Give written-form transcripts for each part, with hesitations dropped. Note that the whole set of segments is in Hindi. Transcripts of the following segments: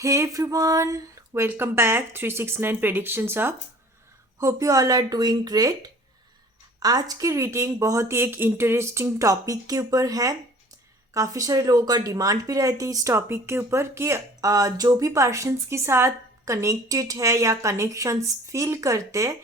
Hey everyone, welcome back 369 Predictions Up. Hope you all are doing great. आज की रीडिंग बहुत ही एक इंटरेस्टिंग टॉपिक के ऊपर है. काफ़ी सारे लोगों का डिमांड भी रहती है इस टॉपिक के ऊपर कि जो भी पर्सन्स के साथ कनेक्टेड है या कनेक्शंस फील करते हैं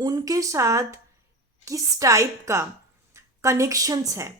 उनके साथ किस टाइप का कनेक्शंस है.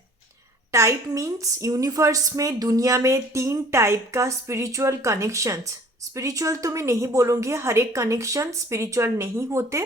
टाइप मीन्स यूनिवर्स में दुनिया में 3 टाइप का स्पिरिचुअल कनेक्शंस. स्पिरिचुअल तो मैं नहीं बोलूँगी, हर एक कनेक्शन स्पिरिचुअल नहीं होते,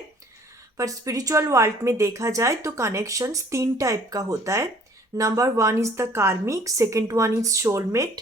पर स्पिरिचुअल वर्ल्ड में देखा जाए तो कनेक्शंस 3 टाइप का होता है. नंबर 1 इज़ द कार्मिक, second one is soulmate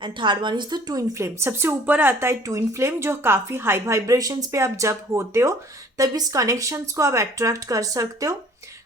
and third one is the twin flame. सबसे ऊपर आता है ट्विन फ्लेम, जो काफ़ी हाई वाइब्रेशंस पे आप जब होते हो तब इस कनेक्शंस को आप अट्रैक्ट कर सकते हो.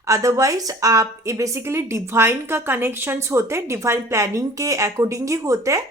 अदरवाइज आप ये बेसिकली डिवाइन का कनेक्शंस होते हैं, डिवाइन प्लानिंग के अकॉर्डिंग ही होते हैं.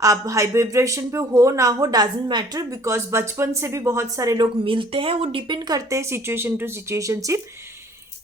आप हाई वाइब्रेशन पे हो ना हो डजेंट मैटर, बिकॉज बचपन से भी बहुत सारे लोग मिलते हैं. वो डिपेंड करते हैं सिचुएशन टू सिचुएशनशिप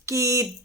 कि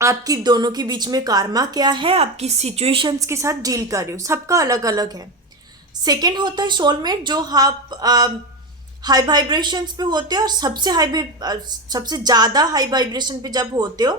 आपकी दोनों के बीच में कार्मा क्या है, आपकी सिचुएशंस के साथ डील कर रहे हो. सबका अलग अलग है. सेकेंड होता है सोलमेट, जो आप हाई वाइब्रेशंस पे होते हो और सबसे ज़्यादा हाई वाइब्रेशन पे जब होते हो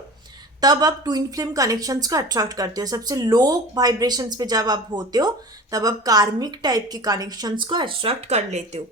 तब आप ट्विन फ्लेम कनेक्शंस को अट्रैक्ट करते हो. सबसे लो वाइब्रेशंस पे जब आप होते हो तब आप कार्मिक टाइप के कनेक्शंस को अट्रैक्ट कर लेते हो.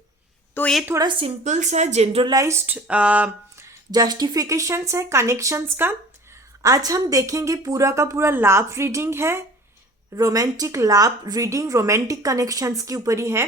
तो ये थोड़ा सिंपल सा जनरलाइज्ड जस्टिफिकेशंस है कनेक्शंस का. आज हम देखेंगे पूरा का पूरा लव रीडिंग है, romantic love reading, romantic connections के ऊपर ही है.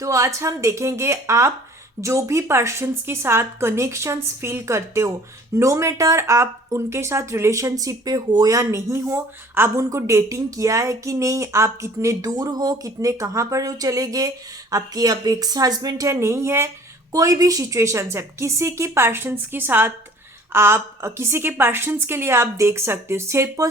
तो आज हम देखेंगे आप जो भी पर्सन्स के साथ कनेक्शंस फील करते हो, नो मैटर आप उनके साथ रिलेशनशिप पे हो या नहीं हो, आप उनको डेटिंग किया है कि नहीं, आप कितने दूर हो, कितने कहाँ पर हो चले गए, आपकी अब एक्स हस्बैंड है नहीं है, कोई भी सिचुएशंस है, किसी की पर्सन्स के साथ आप किसी के पर्सन्स के लिए आप देख सकते हो. सिर्फ और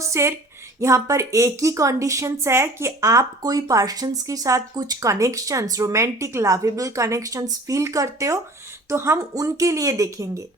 सिर्फ यहाँ पर एक ही कंडीशंस है कि आप कोई पर्सन्स के साथ कुछ connections, romantic lovable connections feel करते हो तो हम उनके लिए देखेंगे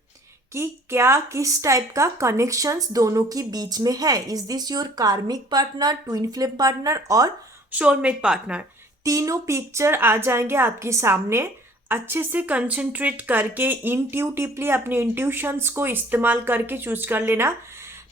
कि क्या किस टाइप का कनेक्शंस दोनों के बीच में है. इज दिस योर कार्मिक पार्टनर, ट्विन फ्लेम पार्टनर और सोलमेट पार्टनर. तीनों पिक्चर आ जाएंगे आपके सामने. अच्छे से कंसंट्रेट करके इंट्यूटिवली अपने इंट्यूशंस को इस्तेमाल करके चूज कर लेना.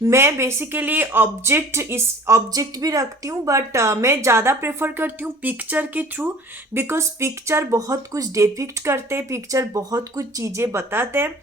मैं बेसिकली ऑब्जेक्ट भी रखती हूँ, बट मैं ज़्यादा प्रेफर करती हूँ पिक्चर के थ्रू, बिकॉज पिक्चर बहुत कुछ डिपिक्ट करते हैं, पिक्चर बहुत कुछ चीज़ें बताते हैं.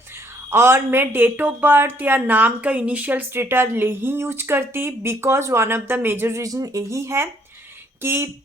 और मैं डेट ऑफ बर्थ या नाम का इनिशियल लेटर नहीं यूज करती, because one of the major reason यही है कि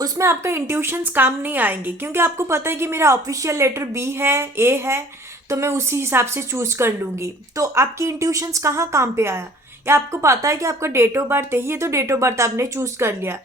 उसमें आपका इंट्यूशंस काम नहीं आएंगे, क्योंकि आपको पता है कि मेरा ऑफिशियल लेटर बी है, ए है, तो मैं उसी हिसाब से चूज कर लूँगी. तो आपकी इंट्यूशंस कहाँ काम पे आया, या आपको पता है कि आपका डेट ऑफ बर्थ यही है तो डेट ऑफ बर्थ आपने चूज कर लिया,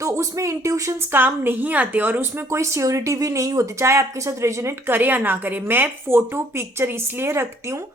तो उसमें इंट्यूशंस काम नहीं आते और उसमें कोई श्योरिटी भी नहीं होती, चाहे आपके साथ रेजोनेट करे या ना करे. मैं फोटो पिक्चर इसलिए रखती हूँ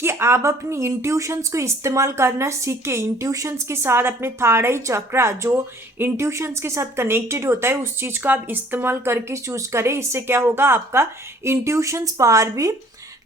कि आप अपनी इंट्यूशंस को इस्तेमाल करना सीखें. इंट्यूशंस के साथ अपने थर्ड आई चक्रा जो इंट्यूशंस के साथ कनेक्टेड होता है उस चीज़ को आप इस्तेमाल करके चूज करें. इससे क्या होगा, आपका इंट्यूशंस पावर भी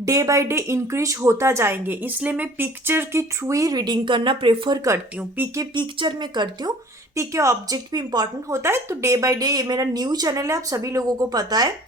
डे बाय डे इंक्रीज होता जाएंगे. इसलिए मैं पिक्चर के थ्रू ही रीडिंग करना प्रेफर करती हूँ. पीके पिक्चर में करती हूँ, पीके ऑब्जेक्ट भी इंपॉर्टेंट होता है. तो डे बाय डे, ये मेरा न्यू चैनल है, आप सभी लोगों को पता है.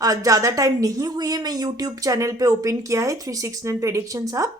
ज़्यादा टाइम नहीं हुई है मैं यूट्यूब चैनल पे ओपन किया है 369 प्रेडिक्शंस आप.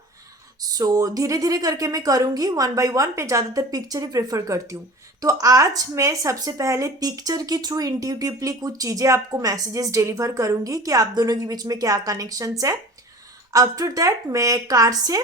सो धीरे धीरे करके मैं करूँगी, वन बाय वन पे ज़्यादातर पिक्चर ही प्रेफर करती हूँ. तो आज मैं सबसे पहले पिक्चर के थ्रू इंट्यूटिवली कुछ चीज़ें आपको मैसेजेस डिलीवर करूँगी कि आप दोनों के बीच में क्या कनेक्शंस है. आफ्टर दैट मैं कार्ड से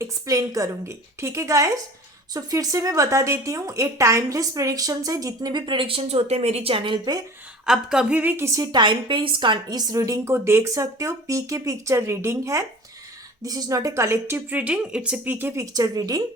एक्सप्लेन करूँगी. ठीक है गाइस. सो फिर से मैं बता देती हूँ, ये टाइमलेस प्रेडिक्शंस है. जितने भी प्रेडिक्शंस होते हैं मेरी चैनल पे, आप कभी भी किसी टाइम पे इस रीडिंग को देख सकते हो. पी के पिक्चर रीडिंग है. This is not a collective reading, it's A P के पिक्चर रीडिंग.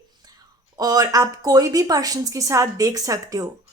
और आप कोई भी पर्सन्स के साथ देख सकते हो.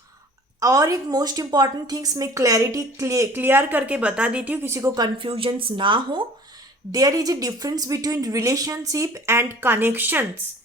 और एक मोस्ट इम्पॉर्टेंट थिंग्स मैं क्लैरिटी क्लियर करके बता देती हूँ, किसी को कन्फ्यूजन्स ना हो. There is a difference between relationship and connections.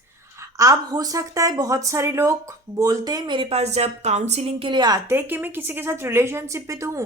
आप हो सकता है बहुत सारे लोग बोलते हैं मेरे पास जब काउंसलिंग के लिए आते हैं कि मैं किसी के साथ रिलेशनशिप पे तो हूँ,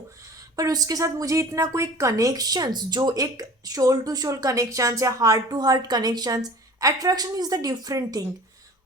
पर उसके साथ मुझे इतना कोई कनेक्शंस, जो एक शोल टू शोल कनेक्शंस या heart to heart connections, attraction is the different thing,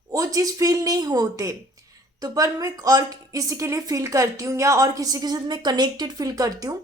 वो चीज़ फील नहीं होते. तो पर मैं और किसी के लिए फील करती हूँ या और किसी के साथ मैं कनेक्टेड फील करती हूँ,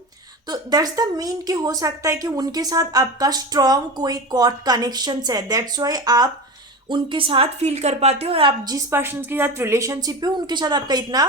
तो दैट्स द मीन कि हो सकता है कि उनके साथ आपका स्ट्रॉन्ग कोई कॉर्ड कनेक्शंस है, दैट्स वाई आप उनके साथ फील कर पाते हो, और आप जिस पर्सन के साथ रिलेशनशिप है उनके साथ आपका इतना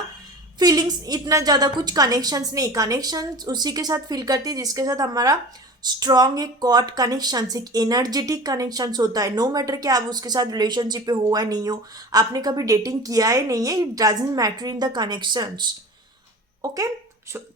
फीलिंग्स, इतना ज़्यादा कुछ कनेक्शंस नहीं, कनेक्शंस उसी के साथ फील करती है जिसके साथ हमारा स्ट्रॉन्ग एक कॉर्ड कनेक्शंस, एक एनर्जेटिक कनेक्शंस होता है। नो मैटर कि आप उसके साथ रिलेशनशिप पे हो या नहीं हो, आपने कभी डेटिंग किया है नहीं है, it doesn't matter in the connections. Okay,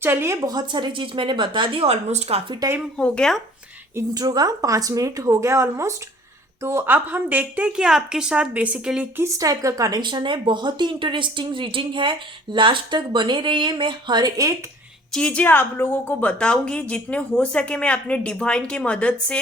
चलिए, बहुत सारी चीज़ मैंने बता दी, ऑलमोस्ट काफ़ी टाइम हो गया इंट्रो का, 5 मिनट हो गया ऑलमोस्ट। तो अब हम देखते हैं कि आपके साथ बेसिकली किस टाइप का कनेक्शन है। बहुत ही इंटरेस्टिंग रीडिंग है, लास्ट तक बने रहिए। मैं हर एक चीज़ें आप लोगों को बताऊंगी, जितने हो सके मैं अपने डिवाइन की मदद से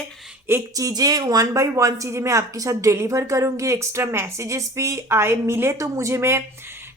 एक चीज़ें 1 बाय 1 चीज़ें मैं आपके साथ डिलीवर करूंगी। एक्स्ट्रा मैसेजेस भी आए मिले तो मुझे, मैं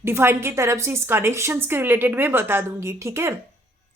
डिवाइन की तरफ से इस कनेक्शंस के रिलेटेड में बता दूंगी, ठीक है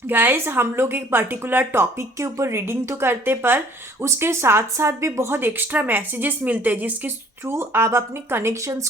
गाइस। हम लोग एक पर्टिकुलर टॉपिक के ऊपर रीडिंग तो करते, पर उसके साथ साथ भी बहुत एक्स्ट्रा मैसेजेस मिलते हैं जिसके थ्रू आप अपने कनेक्शंस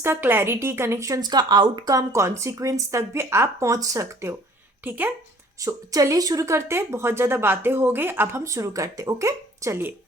का क्लैरिटी, कनेक्शंस का आउटकम, कॉन्सिक्वेंस तक भी आप पहुंच सकते हो, ठीक है। चलिए शुरू करते हैं, बहुत ज़्यादा बातें हो गई, अब हम शुरू करते हैं। ओके, चलिए।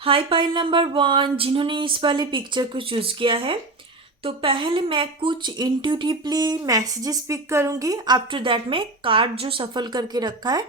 हाई पाइल नंबर 1 जिन्होंने इस वाले पिक्चर को चूज़ किया है, तो पहले मैं कुछ इंट्यूटिवली मैसेजेस पिक करूंगी, आफ्टर दैट मैं कार्ड जो सफल करके रखा है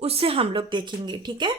उससे हम लोग देखेंगे, ठीक है।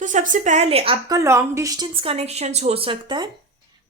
तो सबसे पहले आपका लॉन्ग डिस्टेंस कनेक्शंस हो सकता है,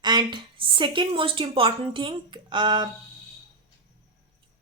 and second most important thing,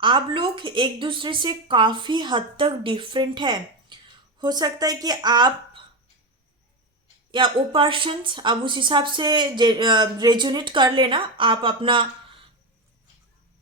आप लोग एक दूसरे से काफ़ी हद तक डिफरेंट है। हो सकता है कि आप या वो पर्सन्स अब उस हिसाब से रेजोनेट कर लेना, आप अपना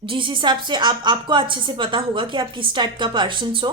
जिस हिसाब से आपको अच्छे से पता होगा कि आप किस टाइप का पर्सन हो।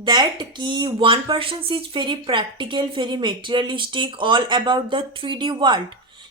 दैट कि one person is very practical, very materialistic, all about the 3D world,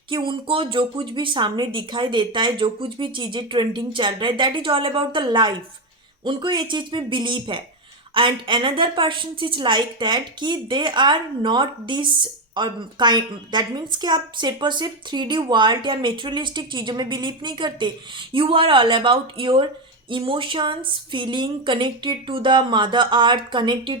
कि उनको जो कुछ भी सामने दिखाई देता है, जो कुछ भी चीज़ें ट्रेंडिंग चल रहा है, that is all about the life, उनको ये चीज़ में बिलीव है। And another person is like that कि दे आर नॉट दिस, और काइंड दैट मीन्स कि आप सिर्फ और सिर्फ 3D वर्ल्ड या मेटेरियलिस्टिक चीज़ों में बिलीव नहीं करते, you are all about your emotions, feeling connected to the mother earth, connected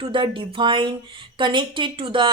to the divine, connected to the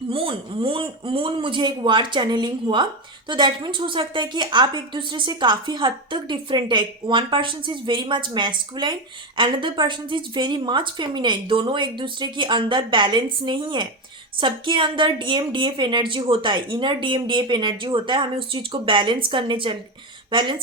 moon मुझे एक वर्ड चैनलिंग हुआ, तो दैट मीन्स हो सकता है कि आप एक दूसरे से काफ़ी हद तक डिफरेंट है। One person is very much masculine, another person is very much feminine, दोनों एक दूसरे के अंदर बैलेंस नहीं है। सबके अंदर DMDF एनर्जी होता है, इनर DMDF एनर्जी होता है, हमें उस चीज़ को बैलेंस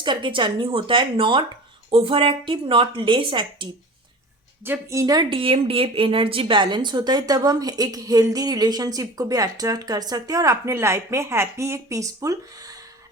करके चलनी होता है, not over active, not less active. जब इनर DMDF एनर्जी बैलेंस होता है तब हम एक हेल्दी रिलेशनशिप को भी अट्रैक्ट कर सकते हैं और अपने लाइफ में हैप्पी, एक पीसफुल,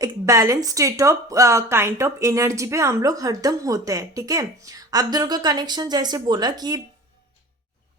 एक balance state of kind of energy पे हम लोग हरदम होते हैं, ठीक है। आप दोनों का कनेक्शन जैसे बोला कि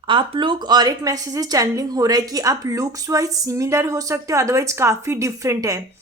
आप लोग, और एक मैसेज चैनलिंग हो रहा है कि आप लुक्स वाइज सिमिलर हो सकते हो, अदरवाइज काफ़ी डिफरेंट है।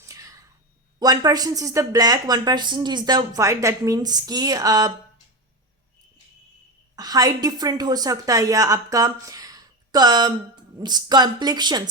One person is the black, one person is the white, that means कि हाइट डिफरेंट हो सकता है, या आपका कम्प्लेक्शन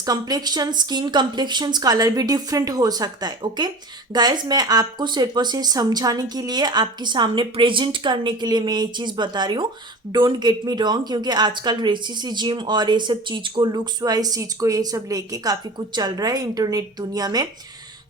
स्किन कम्प्लेक्शंस कलर भी डिफरेंट हो सकता है। ओके गाइज, मैं आपको सिर्फ और सिर्फ समझाने के लिए, आपके सामने प्रेजेंट करने के लिए मैं ये चीज़ बता रही हूँ, डोंट गेट मी रॉन्ग, क्योंकि आजकल रेसिसिज्म और ये सब चीज़ को, लुक्स वाइज चीज़ को, ये सब लेके काफ़ी कुछ चल रहा है इंटरनेट दुनिया में।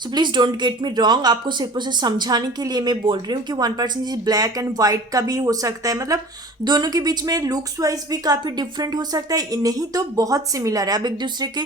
So please don't get me wrong, आपको सिर्फ उसे समझाने के लिए मैं बोल रही हूँ कि one person is black and white का भी हो सकता है, मतलब दोनों के बीच में लुक्स वाइज भी काफ़ी डिफरेंट हो सकता है, नहीं तो बहुत सिमिलर है। अब एक दूसरे के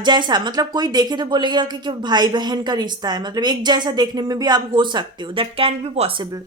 जैसा, मतलब कोई देखे तो बोलेगा कि भाई बहन का रिश्ता है, मतलब एक जैसा देखने में भी आप हो सकते हो, दैट कैन बी पॉसिबल।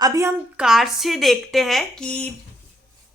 अभी हम कार्ड से देखते हैं कि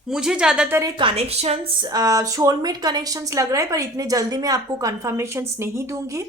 मुझे ज़्यादातर ये कनेक्शंस सोलमेट कनेक्शंस लग रहा है, पर इतने जल्दी मैं आपको कन्फर्मेशंस नहीं दूंगी,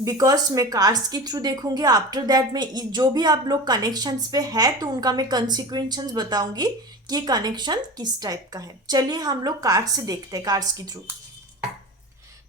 बिकॉज मैं कार्ड्स के थ्रू देखूंगी। आफ्टर दैट में जो भी आप लोग कनेक्शंस पे है तो उनका मैं कंसिक्वेंसेस बताऊंगी कि ये कनेक्शन किस टाइप का है। चलिए हम लोग कार्ड्स से देखते हैं, कार्ड्स के थ्रू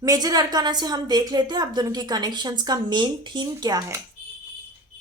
मेजर अरकाना से हम देख लेते हैं आप दोनों की कनेक्शंस का मेन थीम क्या है।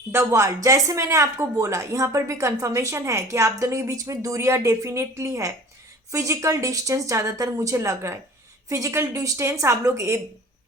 The world. जैसे मैंने आपको बोला, यहाँ पर भी कंफर्मेशन है कि आप दोनों के बीच में दूरियां डेफिनेटली है। फिजिकल डिस्टेंस ज़्यादातर मुझे लग रहा है, फिजिकल डिस्टेंस आप लोग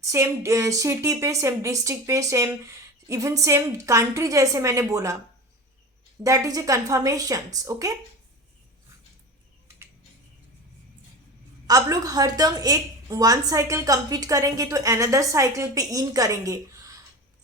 सेम सिटी पे, सेम डिस्ट्रिक्ट पे, सेम इवन सेम कंट्री, जैसे मैंने बोला, that is a confirmation. Okay, आप लोग हरदम एक वन साइकिल कंप्लीट करेंगे तो अनदर साइकिल पे इन करेंगे।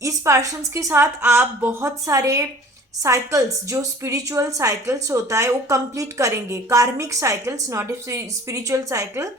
इस पर्सन्स के साथ आप बहुत सारे साइकिल्स, जो स्पिरिचुअल साइकिल्स होता है वो कंप्लीट करेंगे, कार्मिक cycles, not a spiritual cycle.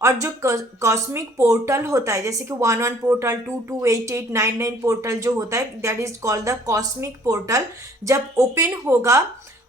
और जो कॉस्मिक पोर्टल होता है, जैसे कि 11 पोर्टल, 228899 पोर्टल जो होता है, that is called the cosmic portal. जब ओपन होगा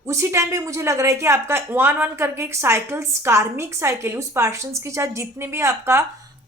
उसी टाइम पे मुझे लग रहा है कि आपका 11 करके एक साइकिल्स, कार्मिक साइकिल, उस पर्सन्स के साथ जितने भी आपका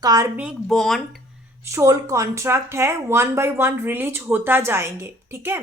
कार्मिक बॉन्ड, सोल कॉन्ट्रैक्ट है, 1 बाय 1 रिलीज होता जाएंगे। ठीक है,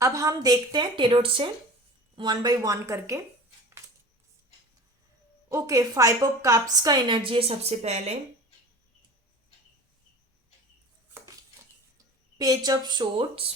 अब हम देखते हैं टेरोट से 1 बाय 1 करके। ओके, 5 ऑफ कप्स का एनर्जी है सबसे पहले, पेज ऑफ सोर्ड्स,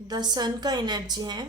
द सन का एनर्जी है।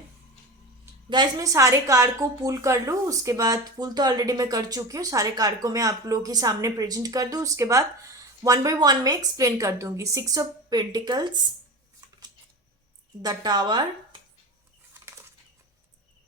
गाइज मैं सारे कार्ड को पुल कर लूँ, उसके बाद पुल तो ऑलरेडी मैं कर चुकी हूँ, सारे कार्ड को मैं आप लोगों के सामने प्रेजेंट कर दूँ, उसके बाद 1 बाय 1 में एक्सप्लेन कर दूंगी। 6 of pentacles, the tower,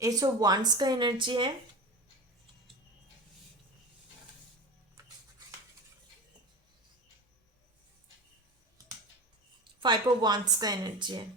S of wands का एनर्जी है, फाइव ऑफ वांड्स का एनर्जी है।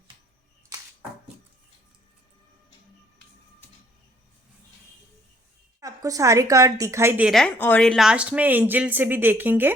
आपको सारे कार्ड दिखाई दे रहा है, और ये लास्ट में एंजल से भी देखेंगे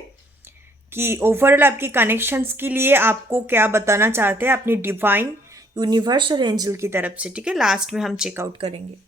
कि ओवरऑल आपकी कनेक्शंस के लिए आपको क्या बताना चाहते हैं अपनी डिवाइन, यूनिवर्स और एंजल की तरफ से। ठीक है, लास्ट में हम चेकआउट करेंगे।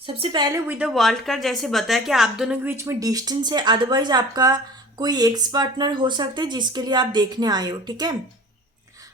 सबसे पहले विद द वर्ल्ड कार्ड जैसे बताया कि आप दोनों के बीच में डिस्टेंस है, अदरवाइज आपका कोई एक्स पार्टनर हो सकता है जिसके लिए आप देखने आए हो। ठीक है,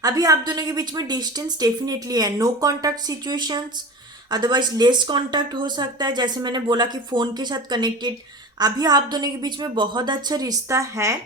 अभी आप दोनों के बीच में डिस्टेंस डेफिनेटली है, no contact situations, otherwise less contact हो सकता है, जैसे मैंने बोला कि फ़ोन के साथ कनेक्टेड। अभी आप दोनों के बीच में बहुत अच्छा रिश्ता है,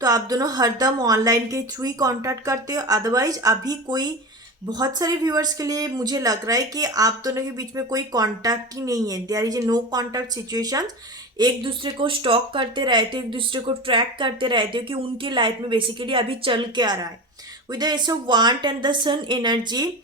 तो आप दोनों हरदम ऑनलाइन के थ्रू ही कॉन्टैक्ट करते हो। अदरवाइज अभी कोई, बहुत सारे व्यूअर्स के लिए मुझे लग रहा है कि आप दोनों के बीच में कोई कॉन्टैक्ट ही नहीं है, there is a no contact situations. एक दूसरे को स्टॉक करते रहते हो, एक दूसरे को ट्रैक करते रहते हो कि उनकी लाइफ में बेसिकली अभी चल के आ रहा है। With the ace of wands and the sun energy,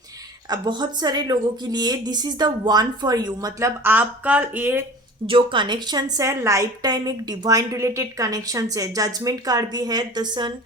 बहुत सारे लोगों के लिए this is the one for you, मतलब आपका ये जो कनेक्शंस है लाइफ टाइम एक डिवाइन रिलेटेड कनेक्शंस है। जजमेंट कार्ड भी है, the sun,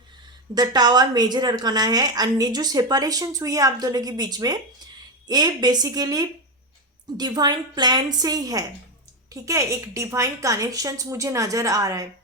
the tower major arcana है। अन्य जो सेपरेशन हुई है आप दोनों के बीच में, ये बेसिकली डिवाइन प्लान से ही है। ठीक है, एक डिवाइन कनेक्शंस मुझे नज़र आ रहा है,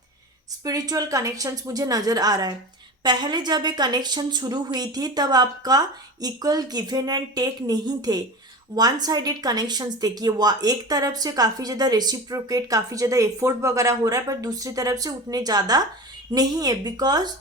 स्पिरिचुअल कनेक्शंस मुझे नज़र आ रहा है। पहले जब ये कनेक्शन शुरू हुई थी तब आपका इक्वल गिवन एंड टेक नहीं थे, वन साइडेड कनेक्शंस थे कि एक तरफ से काफ़ी ज़्यादा रेसिप्रोकेट, काफ़ी ज़्यादा एफर्ट वगैरह हो रहा है, पर दूसरी तरफ से उतने ज़्यादा नहीं है। बिकॉज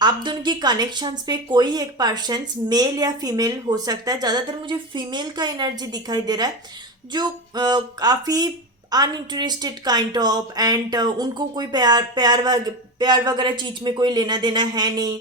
आप दोनों की कनेक्शंस पे कोई एक पर्सन मेल या फीमेल हो सकता है, ज़्यादातर मुझे फीमेल का एनर्जी दिखाई दे रहा है, जो काफ़ी अनइंटरेस्टेड काइंड ऑफ, एंड उनको कोई प्यार वगैरह चीज़ में कोई लेना देना है नहीं,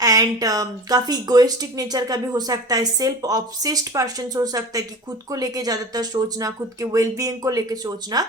एंड काफ़ी इगोइस्टिक नेचर का भी हो सकता है, सेल्फ ऑब्सेस्ड पर्सन हो सकता है कि खुद को लेके ज़्यादातर सोचना, खुद के वेलबींग को लेके सोचना,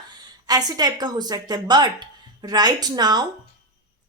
ऐसे टाइप का हो सकता है। बट राइट नाउ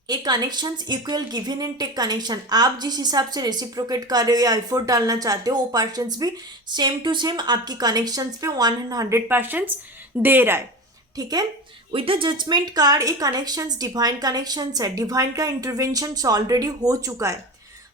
ये connections equal given and take connection, आप जिस हिसाब से रेसिप्रोकेट कर रहे हो या एफर्ट डालना चाहते हो, वो पर्सन्स भी सेम टू सेम आपकी कनेक्शंस पे 100% दे रहा है। ठीक है, विद द जजमेंट कार्ड ये कनेक्शंस डिवाइन कनेक्शंस है, डिवाइन का इंटरवेंशन ऑलरेडी हो चुका है।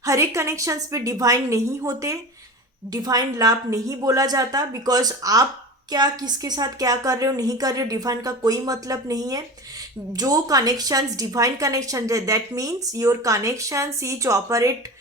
हर एक कनेक्शंस पे डिवाइन नहीं होते, डिवाइन लाभ नहीं बोला जाता, बिकॉज आप क्या किसके साथ क्या कर रहे हो नहीं कर रहे हो डिवाइन का कोई मतलब नहीं है। जो कनेक्शंस डिवाइन कनेक्शन है, that means your connections each operate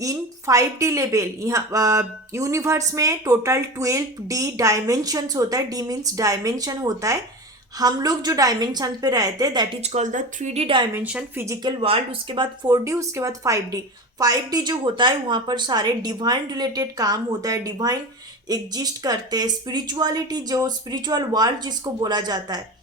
in 5D level. यहाँ यूनिवर्स में टोटल 12D डायमेंशंस होता है, डी मीन्स डायमेंशन होता है। हम लोग जो डायमेंशन पे रहते हैं that is called the 3D dimension, physical world, उसके बाद 4D, उसके बाद 5D। 5D जो होता है वहाँ पर सारे डिवाइन रिलेटेड काम होता है, डिवाइन एग्जिस्ट करते हैं, स्पिरिचुअलिटी जो स्पिरिचुअल वर्ल्ड जिसको बोला जाता है।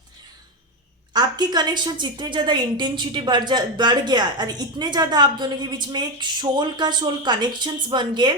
आपकी कनेक्शन इतने ज़्यादा इंटेंसिटी बढ़ गया और इतने ज़्यादा आप दोनों के बीच में एक सोल का सोल कनेक्शंस बन गए।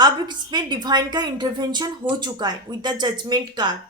अब इसमें डिवाइन का इंटरवेंशन हो चुका है विद द जजमेंट कार्ड।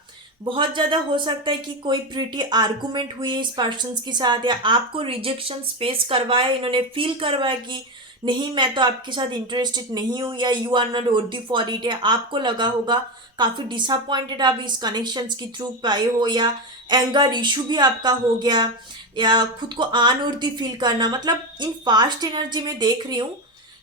बहुत ज़्यादा हो सकता है कि कोई प्रीटी आर्गुमेंट हुई है इस पर्सन के साथ, या आपको रिजेक्शन फेस करवाया, इन्होंने फील करवाया कि नहीं मैं तो आपके साथ इंटरेस्टेड नहीं हूँ, या you are not worthy for it, है आपको लगा होगा काफ़ी डिसअपॉइंटेड आप इस कनेक्शंस के थ्रू पाए हो, या एंगर इशू भी आपका हो गया, या खुद को अनवर्दी फील करना। मतलब इन फास्ट एनर्जी में देख रही हूँ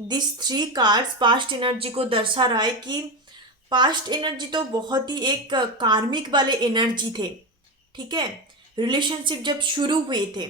दिस 3 कार्ड्स पास्ट एनर्जी को दर्शा रहा है कि पास्ट एनर्जी तो बहुत ही एक कार्मिक वाले एनर्जी थे, ठीक है। रिलेशनशिप जब शुरू हुए थे,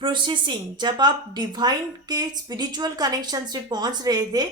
प्रोसेसिंग, जब आप डिवाइन के स्पिरिचुअल कनेक्शन पे पहुंच रहे थे,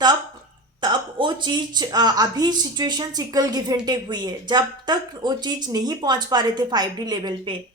तब तब वो चीज अभी situation equal give and take हुई है, जब तक वो चीज नहीं पहुंच पा रहे थे 5D लेवल पे,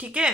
ठीक है।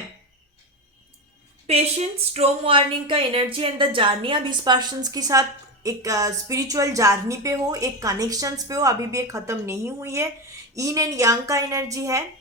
पेशेंस, स्ट्रॉन्ग वार्निंग का एनर्जी एंड द जर्नी। अब इस पर्सन के साथ एक स्पिरिचुअल जर्नी पे हो, एक कनेक्शंस पे हो, अभी भी खत्म नहीं हुई है। इन एंड यांग का एनर्जी है।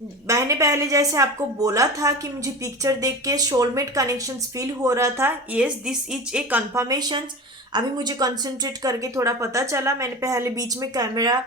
मैंने पहले जैसे आपको बोला था कि मुझे पिक्चर देख के सोलमेट कनेक्शंस फील हो रहा था, yes this is A confirmation. अभी मुझे कंसंट्रेट करके थोड़ा पता चला, मैंने पहले बीच में कैमरा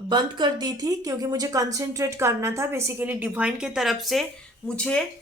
बंद कर दी थी क्योंकि मुझे कंसंट्रेट करना था बेसिकली डिवाइन के तरफ से। मुझे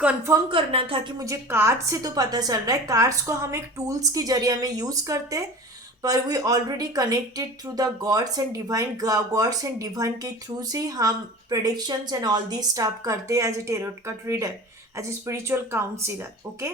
कंफर्म करना था कि मुझे कार्ड से तो पता चल रहा है, कार्ड्स को हम एक टूल्स की जरिए में यूज़ करते हैं, पर we already connected through the gods and divine. Gods and divine के थ्रू से हम predictions and all the stuff करते हैं as a tarot card reader, as a spiritual counsellor, okay.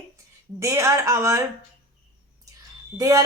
They are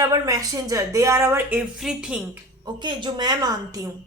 our messenger, they are our everything, okay, जो मैं मानती हूँ।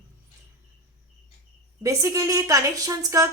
बेसिकली ये कनेक्शंस का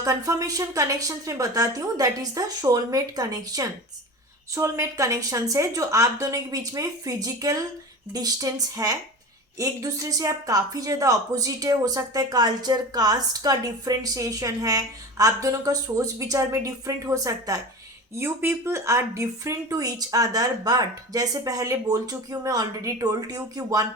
कंफर्मेशन कनेक्शंस में बताती हूँ, that is the soulmate connections. Soulmate connections है जो आप दोनों के बीच में फिजिकल डिस्टेंस है, एक दूसरे से आप काफ़ी ज़्यादा अपोजिट है, हो सकता है कल्चर कास्ट का डिफ्रेंशिएशन है, आप दोनों का सोच विचार में डिफरेंट हो सकता है। You people are different to each other, but जैसे पहले बोल चुकी हूँ मैं, ऑलरेडी टोल्ड यू कि one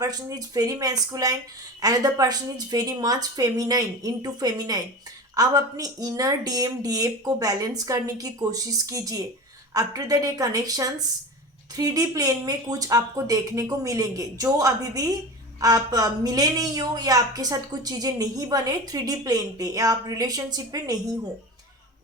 person is very masculine, another person is very much feminine, into feminine. आप अपनी इनर डीएम डीएफ को बैलेंस करने की कोशिश कीजिए। आफ्टर दैट ये कनेक्शंस 3D प्लेन में कुछ आपको देखने को मिलेंगे जो अभी भी आप मिले नहीं हो, या आपके साथ कुछ चीज़ें नहीं बने 3D प्लेन पे, या आप रिलेशनशिप पे नहीं हो,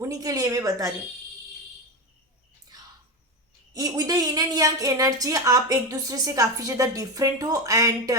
उन्हीं के लिए मैं बता रही हूँ। With the yin and yang energy आप एक दूसरे से काफ़ी ज़्यादा डिफरेंट हो, and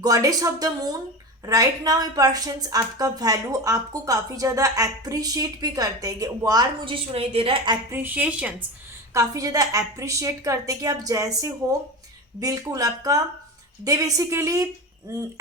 goddess of the moon right now A persons आपका वैल्यू आपको काफ़ी ज़्यादा अप्रिशिएट भी करते हैं। वार मुझे सुनाई दे रहा है, अप्रिशिएशंस काफ़ी ज़्यादा अप्रिशिएट करते कि आप जैसे हो, बिल्कुल आपका they basically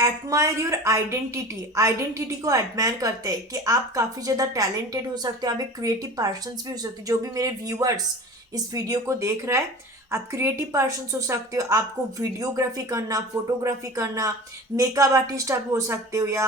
admire your identity को एडमायर करते हैं कि आप काफ़ी ज़्यादा टैलेंटेड हो सकते हो, आप एक क्रिएटिव पर्सन भी हो सकते हो। जो भी मेरे व्यूअर्स इस वीडियो को देख रहा है, आप क्रिएटिव पर्सन हो सकते हो, आपको वीडियोग्राफी करना, फोटोग्राफी करना, मेकअप आर्टिस्ट आप हो सकते हो, या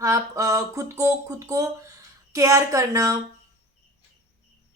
आप खुद को केयर करना,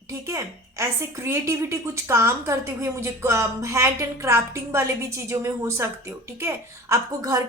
ठीक है, ऐसे क्रिएटिविटी कुछ काम करते हुए मुझे हैंड एंड क्राफ्टिंग वाले भी चीज़ों में हो सकते हो, ठीक है। आपको घर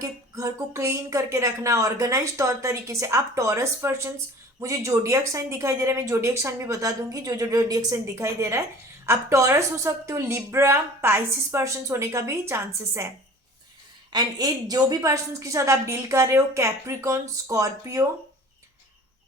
को क्लीन करके रखना, ऑर्गेनाइज तौर तरीके से। आप टॉरस पर्सन्स, मुझे जोडियक साइन दिखाई दे रहा है, मैं जोडियक साइन भी बता दूंगी, जो जोडियक साइन दिखाई दे रहा है। आप टॉरस हो सकते हो, लिब्रा, पाइसिस पर्सन होने का भी चांसेस है। एंड ये जो भी पर्सन के साथ आप डील कर रहे हो, कैप्रिकॉन, स्कॉर्पियो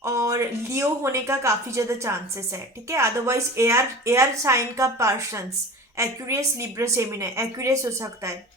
और लियो होने का काफ़ी ज़्यादा चांसेस है, ठीक है। अदरवाइज एयर साइन का persons, Aquarius, Libra, Gemini, Aquarius हो सकता है।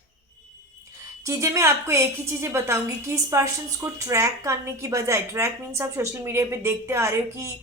चीज़ें मैं आपको एक ही चीज़ें बताऊंगी कि इस पर्सन्स को ट्रैक करने की बजाय, ट्रैक मीन्स आप सोशल मीडिया पे देखते आ रहे हो कि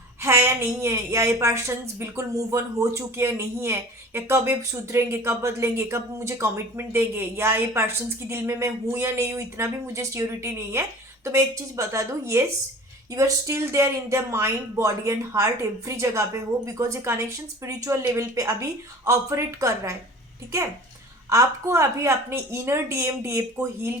है या नहीं है, या ये पर्सन्स बिल्कुल मूव ऑन हो चुके हैं नहीं है, या कब ये सुधरेंगे, कब बदलेंगे, कब मुझे कमिटमेंट देंगे, या ये पर्सन्स की दिल में मैं हूँ या नहीं हूँ, इतना भी मुझे श्योरिटी नहीं है। तो मैं एक चीज़ बता दूँ, yes you are still there in the mind, body and heart, every जगह पे हो, बिकॉज ये कनेक्शन स्पिरिचुअल लेवल पे अभी ऑपरेट कर रहा है, ठीक है। आपको अभी अपने इनर डीएम डीएफ को हील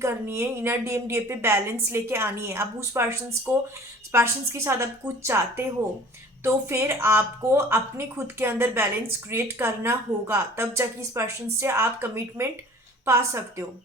करनी है, इनर डीएम डीएफ पे बैलेंस लेके आनी है। अब उस पर्सन्स के साथ आप कुछ चाहते हो तो फिर आपको अपने खुद के अंदर बैलेंस क्रिएट करना होगा, तब जाके इस पर्सन से आप कमिटमेंट पा सकते हो,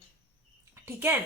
ठीक है।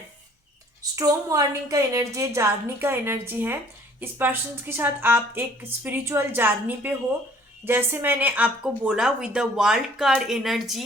स्ट्रॉन्ग मॉर्निंग का एनर्जी है, जर्नी का एनर्जी है। इस पर्सन के साथ आप एक स्पिरिचुअल जर्नी पे हो। जैसे मैंने आपको बोला with the world card energy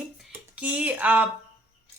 कि आप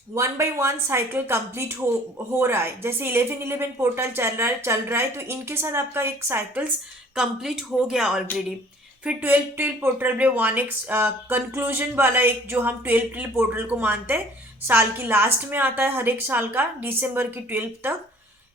1 by 1 साइकिल कंप्लीट हो रहा है। जैसे 11-11 पोर्टल चल रहा है तो इनके साथ आपका एक साइकिल्स कंप्लीट हो गया ऑलरेडी। फिर 12-12 पोर्टल में 1x कंक्लूजन वाला एक जो हम 12-12 पोर्टल को मानते हैं, साल की लास्ट में आता है हर एक साल का, दिसंबर की 12 तक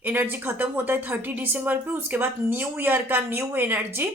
एनर्जी खत्म होता है 30 दिसंबर पे। उसके बाद न्यू ईयर का न्यू एनर्जी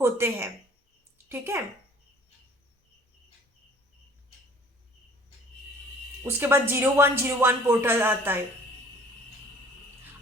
होते हैं। ठीक है, उसके बाद 0101 पोर्टल आता है।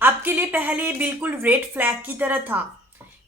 आपके लिए पहले बिल्कुल रेड फ्लैग की तरह था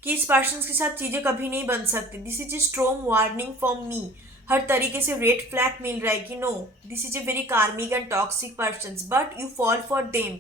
कि इस पर्सन के साथ चीजें कभी नहीं बन सकती। This is a strong warning from me. हर तरीके से रेड फ्लैग मिल रहा है कि no, this is a very karmic and toxic person, but you fall for them.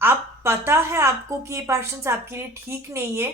आप पता है आपको कि ये पर्सन आपके लिए ठीक नहीं है,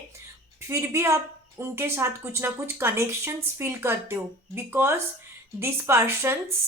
फिर भी आप उनके साथ कुछ ना कुछ कनेक्शंस फील करते हो, बिकॉज दिस पर्सन्स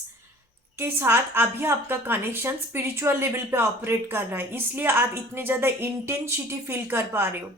के साथ अभी आपका कनेक्शन स्पिरिचुअल लेवल पे ऑपरेट कर रहा है, इसलिए आप इतने ज़्यादा इंटेंसिटी फील कर पा रहे हो।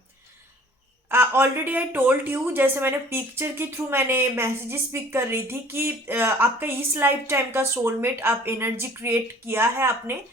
ऑलरेडी आई टोल्ड यू, जैसे मैंने पिक्चर के थ्रू मैंने मैसेजेस पिक कर रही थी कि आपका इस लाइफ टाइम का सोलमेट आप एनर्जी क्रिएट किया है आपने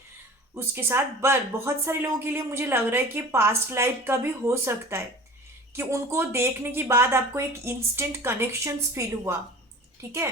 उसके साथ। पर बहुत सारे लोगों के लिए मुझे लग रहा है कि पास्ट लाइफ का भी हो सकता है कि उनको देखने के बाद आपको एक इंस्टेंट कनेक्शन फील हुआ। ठीक है,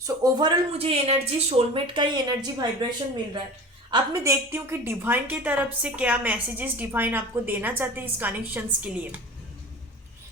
सो ओवरऑल मुझे एनर्जी सोलमेट का ही एनर्जी वाइब्रेशन मिल रहा है। अब मैं देखती हूँ कि डिवाइन की तरफ से क्या मैसेजेस डिवाइन आपको देना चाहते हैं इस कनेक्शंस के लिए।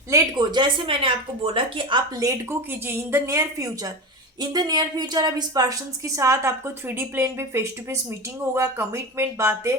लेट गो, जैसे मैंने आपको बोला कि आप लेट गो कीजिए in the near future. In the near future अब इस पर्सन के साथ आपको 3D प्लेन पे फेस टू फेस मीटिंग होगा, कमिटमेंट बातें।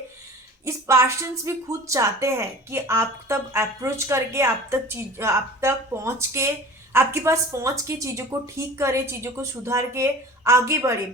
इस पर्सन भी खुद चाहते हैं कि आप तब अप्रोच करके आप तक पहुंच के, आपके पास पहुंच के चीज़ों को ठीक करे, चीज़ों को सुधार के आगे बढ़े।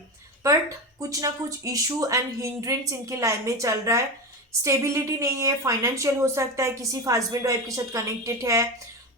बट कुछ ना कुछ इशू एंड हिंड्रेंस इनके लाइफ में चल रहा है। स्टेबिलिटी नहीं है, फाइनेंशियल हो सकता है, किसी हस्बैंड वाइफ के साथ कनेक्टेड है,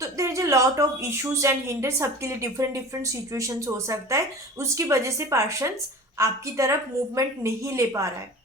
तो there is a lot of issues and hindrance. सबके लिए डिफरेंट डिफरेंट सिचुएशंस हो सकता है, उसकी वजह से पर्सन्स आपकी तरफ मूवमेंट नहीं ले पा रहा है।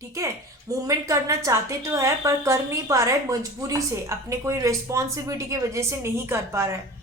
ठीक है, मूवमेंट करना चाहते तो है पर कर नहीं पा रहा है, मजबूरी से, अपने कोई रिस्पॉन्सिबिलिटी की वजह से नहीं कर पा रहा है।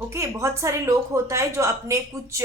ओके, बहुत सारे लोग होता है जो अपने कुछ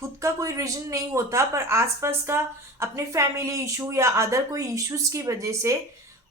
खुद का कोई रीजन नहीं होता, पर आसपास का अपने फैमिली इशू या अदर कोई इश्यूज की वजह से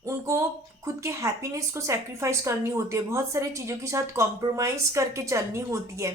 उनको खुद के हैप्पीनेस को सेक्रीफाइस करनी होती है, बहुत सारी चीज़ों के साथ कॉम्प्रोमाइज करके चलनी होती है।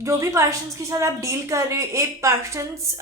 जो भी पर्सन्स के साथ आप डील कर रहे हो, एक persons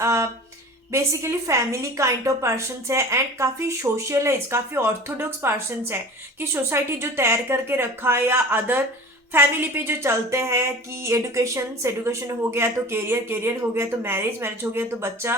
basically family kind of persons है एंड काफ़ी सोशलाइज, काफ़ी ऑर्थोडॉक्स पर्सन्स है कि सोसाइटी जो तैयार करके रखा है या अदर फैमिली पे जो चलते हैं कि एडुकेशन हो गया तो कैरियर हो गया तो मैरिज हो गया तो बच्चा,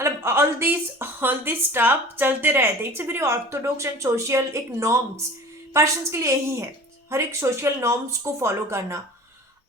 मतलब ऑल दिस स्टफ चलते रहते। It's a very Orthodox and social एक नॉर्म्स पर्सन्स के लिए यही है, हर एक सोशल नॉर्म्स को फॉलो करना।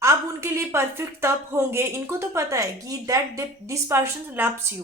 आप उनके लिए परफेक्ट तब होंगे, इनको तो पता है कि that this person loves you,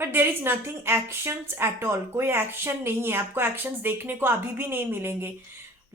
but there is nothing actions at all. कोई एक्शन नहीं है, आपको एक्शंस देखने को अभी भी नहीं मिलेंगे।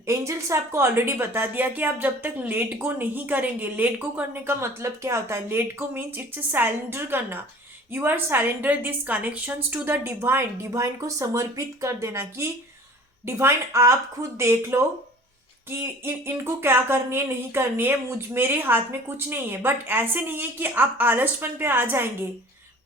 एंजल्स आपको ऑलरेडी बता दिया कि आप जब तक लेट गो नहीं करेंगे, लेट गो करने का मतलब क्या होता है, let go means it's a surrender करना। You are surrender this connections to the divine, divine को समर्पित कर देना कि डिवाइन आप खुद देख लो कि इनको क्या करनी है नहीं करनी है, मेरे हाथ में कुछ नहीं है। बट ऐसे नहीं है कि आप आलसपन पे आ जाएंगे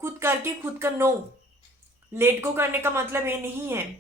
खुद करके खुद का। नो, लेट गो करने का मतलब ये नहीं है।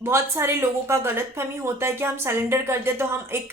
बहुत सारे लोगों का गलत फहमी होता है कि हम सरेंडर कर दे तो हम एक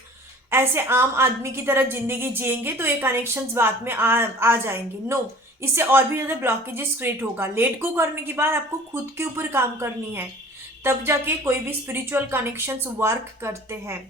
ऐसे आम आदमी की तरह जिंदगी जिएंगे तो ये कनेक्शंस बाद में आ जाएंगे। नो, इससे और भी ज़्यादा ब्लॉकेजेस क्रिएट होगा। लेट गो करने के बाद आपको खुद के ऊपर काम करनी है, तब जाके कोई भी स्पिरिचुअल कनेक्शंस वर्क करते हैं।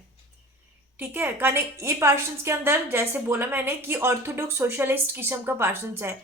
ठीक है, कनेक्ट ये पर्सन्स के अंदर जैसे बोला मैंने कि ऑर्थोडॉक्स सोशलिस्ट किस्म का पर्सन्स है।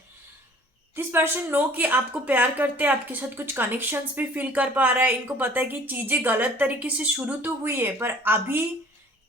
दिस पर्सन नो कि आपको प्यार करते हैं, आपके साथ कुछ कनेक्शंस भी फील कर पा रहा है। इनको पता है कि चीज़ें गलत तरीके से शुरू तो हुई है पर अभी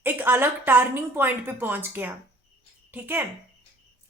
एक अलग टर्निंग पॉइंट पे पहुंच गया। ठीक है,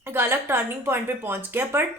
एक अलग टर्निंग पॉइंट पे पहुंच गया, बट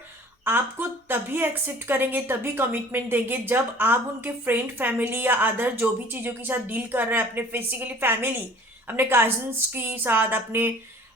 आपको तभी एक्सेप्ट करेंगे, तभी कमिटमेंट देंगे जब आप उनके फ्रेंड फैमिली या अदर जो भी चीज़ों के साथ डील कर रहे हैं, अपने बेसिकली फैमिली, अपने कजन्स के साथ, अपने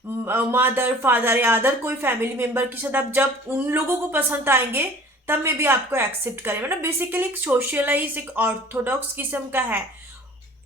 मदर फादर या अदर कोई फैमिली मेम्बर के साथ आप जब उन लोगों को पसंद आएंगे तब में भी आपको एक्सेप्ट करें। मतलब बेसिकली एक सोशलाइज, एक ऑर्थोडॉक्स किस्म का है,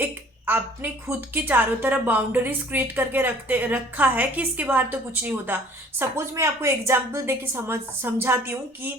एक आपने खुद के चारों तरफ बाउंड्रीज क्रिएट करके रखा है कि इसके बाहर तो कुछ नहीं होता। सपोज मैं आपको एग्जांपल देके समझाती हूँ कि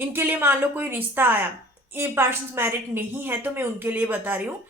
इनके लिए मान लो कोई रिश्ता आया, ये पर्सन मैरिड नहीं है तो मैं उनके लिए बता रही हूँ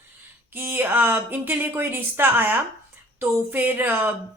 कि इनके लिए कोई रिश्ता आया तो फिर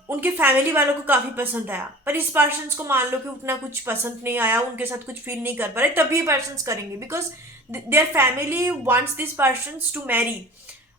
उनके फैमिली वालों को काफ़ी पसंद आया, पर इस पर्सन को मान लो कि उतना कुछ पसंद नहीं आया, उनके साथ कुछ फील नहीं कर पा रहे, तभी ये पर्सन करेंगे because their family wants this person to marry.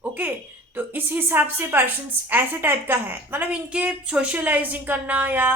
Okay, तो इस हिसाब से पर्सन ऐसे टाइप का है। मतलब इनके सोशलाइजिंग करना या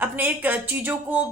अपने एक चीज़ों को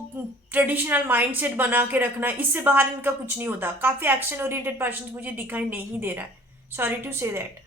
ट्रेडिशनल माइंडसेट बना के रखना, इससे बाहर इनका कुछ नहीं होता। काफ़ी एक्शन ओरिएंटेड पर्सन मुझे दिखाई नहीं दे रहा है, sorry to say that,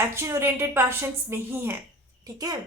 action oriented person नहीं है। ठीक है,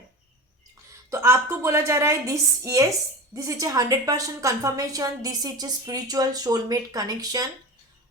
तो आपको बोला जा रहा है this yes this is A 100% confirmation, this is a spiritual soulmate connection.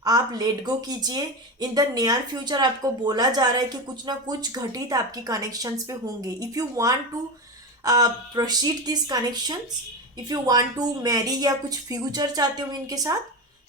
आप लेट गो कीजिए। इन द नियर फ्यूचर आपको बोला जा रहा है कि कुछ ना कुछ घटित आपकी कनेक्शंस पे होंगे। If you want to proceed this connections, if you want to marry या कुछ फ्यूचर चाहते हो इनके साथ,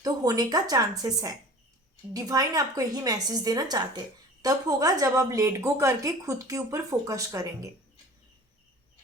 तो होने का चांसेस है। डिवाइन आपको यही मैसेज देना चाहते हैं। तब होगा जब आप लेट गो करके खुद के ऊपर फोकस करेंगे।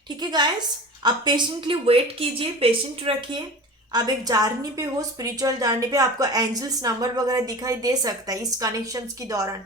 ठीक है गाइस, आप पेशेंटली वेट कीजिए, पेशेंट रखिए। आप एक जर्नी पे हो, स्पिरिचुअल जर्नी पे। आपको एंजल्स नंबर वगैरह दिखाई दे सकता है इस कनेक्शंस के दौरान।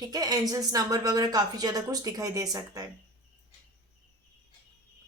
ठीक है, एंजल्स नंबर वगैरह काफ़ी ज़्यादा कुछ दिखाई दे सकता है।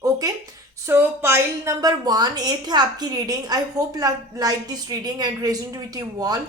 ओके, सो पाइल नंबर 1 ये थे आपकी reading. I hope like this reading and resonate with you all.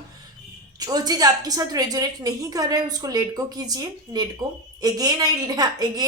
जो चीज़ आपके साथ रेजोनेट नहीं कर रहा है उसको लेट गो कीजिए, let go. Again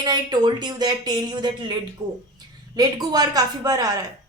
I told you that, tell you that let go बार काफ़ी बार आ रहा है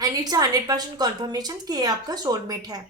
एंड इट्स 100% कॉन्फर्मेशन कि ये आपका सोलमेट है।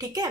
ठीक है,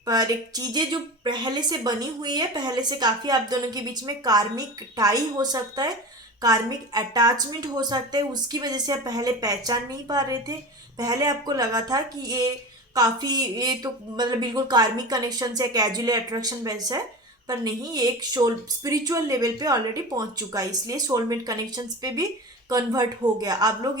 पर एक चीज़ें जो पहले से बनी हुई है, पहले से काफ़ी आप दोनों के बीच में कार्मिक टाई हो सकता है, कार्मिक अटैचमेंट हो सकता है, उसकी वजह से आप पहले पहचान नहीं पा रहे थे। पहले आपको लगा था कि ये तो मतलब बिल्कुल कार्मिक कनेक्शन से कैजुअल अट्रैक्शन वैसा है, पर नहीं, ये एक स्पिरिचुअल लेवल पे ऑलरेडी पहुंच चुका है, इसलिए सोलमेट कनेक्शंस पे भी कन्वर्ट हो गया। आप लोग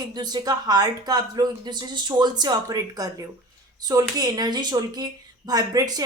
एक दूसरे का हार्ट का, आप लोग एक दूसरे से सोल से ऑपरेट कर रहे हो, सोल की एनर्जी, सोल की वाइब्रेट से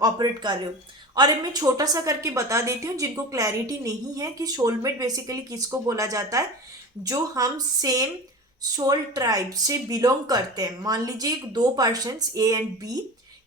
ऑपरेट कर रहे हो। और अब मैं छोटा सा करके बता देती हूँ जिनको क्लैरिटी नहीं है कि सोलमेट बेसिकली किसको बोला जाता है। जो हम सेम सोल ट्राइब से बिलोंग करते हैं। मान लीजिए दो पर्सन्स ए एंड बी,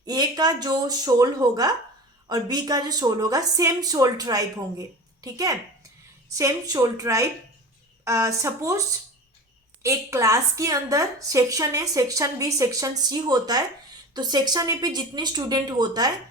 ए का जो सोल होगा और बी का जो सोल होगा सेम सोल ट्राइब होंगे। ठीक है, सेम सोल ट्राइब। सपोज एक क्लास के अंदर section A, section B, section C होता है, तो सेक्शन ए पे जितने स्टूडेंट होता है,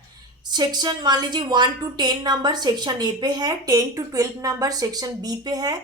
सेक्शन मान लीजिए 1 to 10 नंबर सेक्शन ए पे है, 10 to 12 नंबर सेक्शन बी पे है,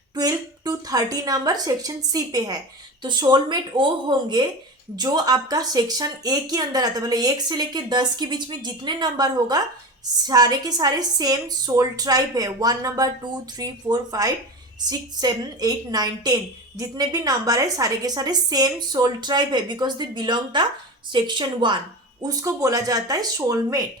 12 to 30 नंबर सेक्शन सी पे है। तो सोलमेट वो होंगे जो आपका सेक्शन ए के अंदर आता है, मतलब 1 से लेके 10 के बीच में जितने नंबर होगा सारे के सारे सेम सोल ट्राइब है। 1 नंबर 2 3 4 5 6 7 8 9 10 जितने भी नंबर है सारे के सारे सेम सोल ट्राइब है, because they belong the section 1। उसको बोला जाता है सोलमेट।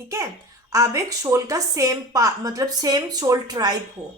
ठीक है, आप एक सोल का सेम मतलब सेम सोल ट्राइब हो।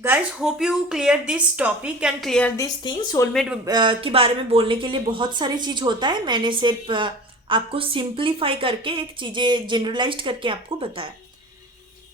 Guys hope you clear this topic and clear this thing. Soulmate के बारे में बोलने के लिए बहुत सारी चीज़ होता है, मैंने सिर्फ आपको सिंप्लीफाई करके एक चीज़ें जनरलाइज करके आपको बताया।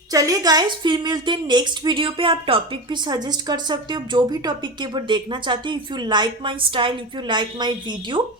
चलिए गाइस, फिर मिलते हैं नेक्स्ट वीडियो पे। आप टॉपिक भी सजेस्ट कर सकते हो जो भी टॉपिक के ऊपर देखना चाहते हो। If you like my style, if you like my video,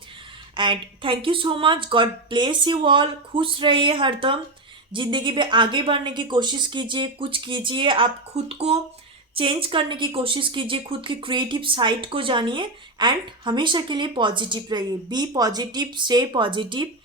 and thank you so much. God bless you all. खुश रहिए हरदम, ज़िंदगी में आगे बढ़ने की कोशिश कीजिए, कुछ कीजिए, आप खुद को चेंज करने की कोशिश कीजिए, खुद की क्रिएटिव साइड को जानिए एंड हमेशा के लिए पॉजिटिव रहिए। बी पॉजिटिव, स्टे पॉजिटिव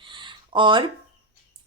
और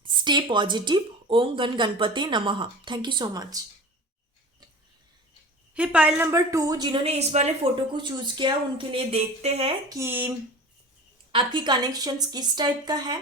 स्टे पॉजिटिव। ओम गण गणपति नमः। Thank you so much. Hey pile number 2 जिन्होंने इस वाले फोटो को चूज किया उनके लिए देखते हैं कि आपकी कनेक्शंस किस टाइप का है।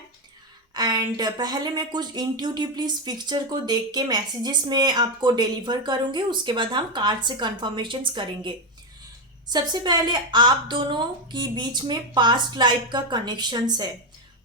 एंड पहले मैं कुछ इंट्यूटिवली इस पिक्चर को देख के मैसेजेस में आपको डिलीवर करूँगी, उसके बाद हम कार्ड से कन्फर्मेशंस करेंगे। सबसे पहले आप दोनों के बीच में पास्ट लाइफ का कनेक्शंस है।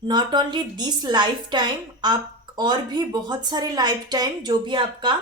Not only this life time, आप और भी बहुत सारे लाइफ टाइम जो भी आपका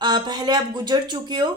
पहले आप गुजर चुके हो,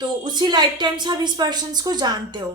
तो उसी लाइफ टाइम से आप इस पर्सन को जानते हो।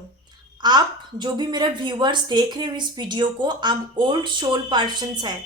आप जो भी मेरा व्यूअर्स देख रहे हो इस वीडियो को, आप ओल्ड सोल पर्सन्स है।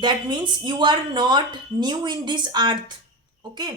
That means you are not new in this earth. Okay,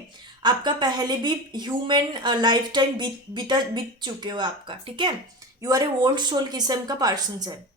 आपका पहले भी ह्यूमन लाइफ टाइम बीत चुके हो आपका, ठीक है। You are a old soul किस्म का पर्सन है।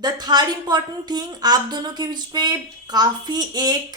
द थर्ड इम्पॉर्टेंट थिंग, आप दोनों के बीच में काफ़ी एक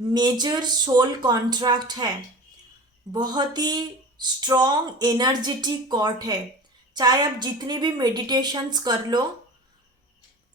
मेजर सोल कॉन्ट्रैक्ट है। बहुत ही स्ट्रॉन्ग एनर्जेटिक कॉर्ड है। चाहे आप जितने भी मेडिटेशंस कर लो,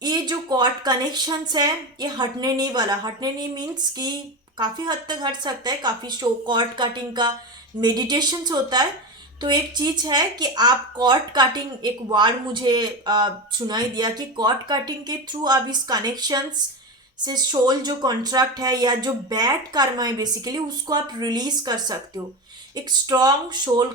ये जो कॉर्ड कनेक्शंस है ये हटने नहीं वाला। हटने नहीं मीन्स कि काफ़ी हद तक हट सकता है। काफ़ी शो कॉर्ड कटिंग का मेडिटेशंस होता है। तो एक चीज़ है कि आप कॉर्ड कटिंग, एक वर्ड मुझे सुनाई दिया कि कॉर्ड कटिंग के थ्रू आप इस कनेक्शंस से सोल जो कॉन्ट्रैक्ट है या जो बैड कर्मा है बेसिकली, उसको आप रिलीज कर सकते हो। एक स्ट्रॉन्ग सोल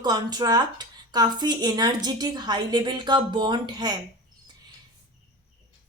कॉन्ट्रैक्ट, काफ़ी एनर्जेटिक हाई लेवल का बॉन्ड है।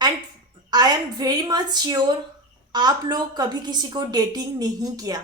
And I am very much sure आप लोग कभी किसी को डेटिंग नहीं किया।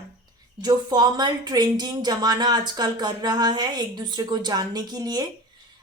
जो फॉर्मल ट्रेंडिंग जमाना आजकल कर रहा है एक दूसरे को जानने के लिए,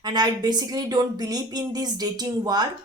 and I basically don't believe in this dating war,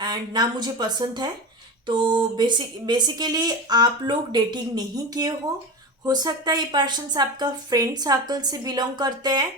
and ना मुझे पसंद है। तो बेसिकली आप लोग डेटिंग नहीं किए हो सकता है ये पर्सन आपका फ्रेंड सर्कल से बिलोंग करते हैं।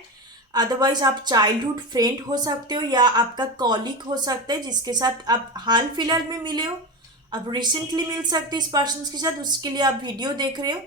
अदरवाइज आप चाइल्डहुड फ्रेंड हो सकते हो या आपका कॉलिग हो सकता है जिसके साथ आप हाल फिलहाल में मिले हो। आप रिसेंटली मिल सकते हो इस पर्सन के साथ, उसके लिए आप वीडियो देख रहे हो।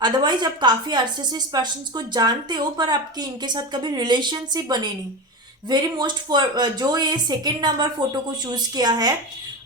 अदरवाइज आप काफ़ी अरसे से इस पर्सन को जानते हो पर आपकी इनके साथ कभी रिलेशनशिप बने नहीं। वेरी मोस्ट फॉर जो ये सेकेंड नंबर फोटो को चूज किया है,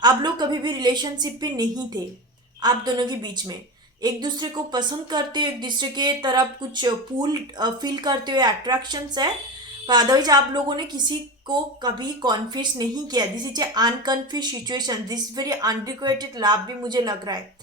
आप लोग कभी भी रिलेशनशिप पे नहीं थे। आप दोनों के बीच में एक दूसरे को पसंद करते हो, एक दूसरे के तरफ कुछ पुल फील करते हुए अट्रैक्शंस है, पर अदरवाइज आप लोगों ने किसी को कभी कॉन्फेस नहीं किया। This is a unconfused situation, this very unrequited love भी मुझे लग रहा है।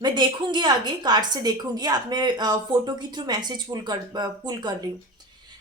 मैं देखूंगी आगे कार्ड से देखूंगी, आप मैं फोटो के थ्रू मैसेज पुल कर रही हूँ।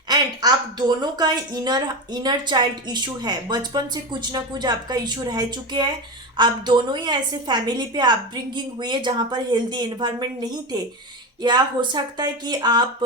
एंड आप दोनों का इनर चाइल्ड इशू है। बचपन से कुछ ना कुछ आपका इशू रह चुके हैं। आप दोनों ही ऐसे फैमिली पे अपब्रिंगिंग हुई है जहाँ पर हेल्दी एनवायरनमेंट नहीं थे, या हो सकता है कि आप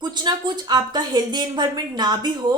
कुछ ना कुछ आपका हेल्दी एनवायरनमेंट ना भी हो।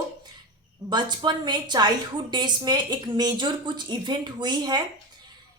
बचपन में चाइल्डहुड डेज में एक मेजर कुछ इवेंट हुई है,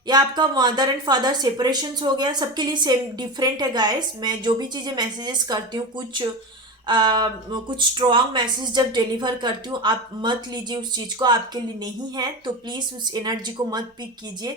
या आपका मदर एंड फादर सेपरेशन हो गया। सबके लिए सेम डिफरेंट है गाइस। मैं जो भी चीज़ें मैसेजेस करती हूँ, कुछ स्ट्रॉन्ग मैसेज जब डिलीवर करती हूँ, आप मत लीजिए उस चीज़ को, आपके लिए नहीं है तो प्लीज़ उस एनर्जी को मत पिक कीजिए।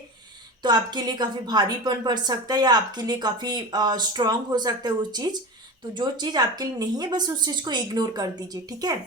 तो आपके लिए काफ़ी भारीपन पड़ सकता है या आपके लिए काफ़ी स्ट्रॉन्ग हो सकता है वो चीज़। तो जो चीज़ आपके लिए नहीं है बस उस चीज़ को इग्नोर कर दीजिए, ठीक है।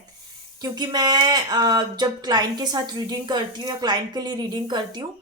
क्योंकि मैं जब क्लाइंट के साथ रीडिंग करती हूँ या क्लाइंट के लिए रीडिंग करती हूँ,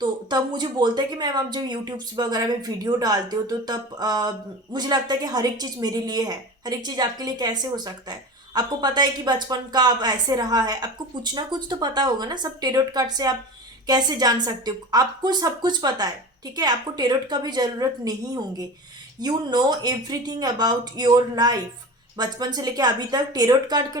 तो तब मुझे बोलता है कि मैम आप जब यूट्यूब वगैरह में वीडियो डालते हो तो तब मुझे लगता है कि हर एक चीज़ मेरे लिए है। हर एक चीज़ आपके लिए कैसे हो सकता है? आपको पता है कि बचपन का आप ऐसे रहा है, आपको कुछ ना कुछ तो पता होगा ना। सब टेरोट कार्ड से आप कैसे जान सकते हो? आपको सब कुछ पता है, ठीक है। आपको टेरोट का भी ज़रूरत नहीं होंगे। You know everything about your life. बचपन से लेके अभी तक टेरोट कार्ड के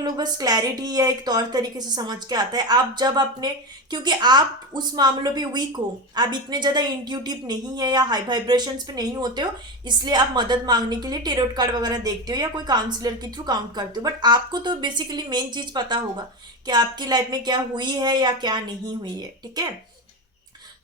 लोग बस क्लैरिटी या एक तौर तरीके से समझ के आता है। आप जब अपने, क्योंकि आप उस मामलों में वीक हो, आप इतने ज़्यादा इंट्यूटिव नहीं है या हाई वाइब्रेशंस पे नहीं होते हो, इसलिए आप मदद मांगने के लिए टेरोट कार्ड वगैरह देखते हो या कोई काउंसलर के थ्रू काउंट करते हो। बट आपको तो बेसिकली मेन चीज़ पता होगा कि आपकी लाइफ में क्या हुई है या क्या नहीं हुई है, ठीक है।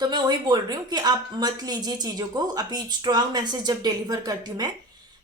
तो मैं वही बोल रही हूँ कि आप मत लीजिए चीज़ों को। अभी स्ट्रांग मैसेज जब डिलीवर करती हूँ मैं,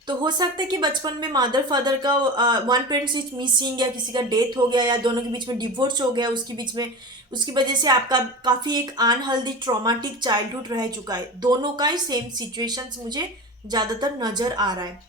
तो हो सकता है कि बचपन में मदर फादर का वन पेरेंट्स इज मिसिंग, या किसी का डेथ हो गया, या दोनों के बीच में डिवोर्स हो गया, उसके बीच में उसकी वजह से आपका काफ़ी एक अनहेल्दी ट्रॉमेटिक चाइल्डहुड रह चुका है। दोनों का ही सेम सिचुएशंस मुझे ज़्यादातर नज़र आ रहा है,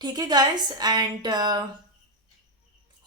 ठीक है गाइस। एंड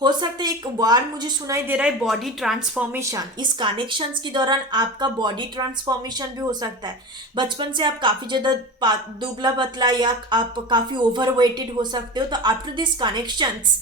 हो सकता है एक वार मुझे सुनाई दे रहा है, बॉडी ट्रांसफॉर्मेशन। इस कनेक्शंस के दौरान आपका बॉडी ट्रांसफॉर्मेशन भी हो सकता है। बचपन से आप काफ़ी ज़्यादा दुबला पतला या आप काफ़ी ओवरवेटेड हो सकते हो, तो आफ्टर दिस कनेक्शंस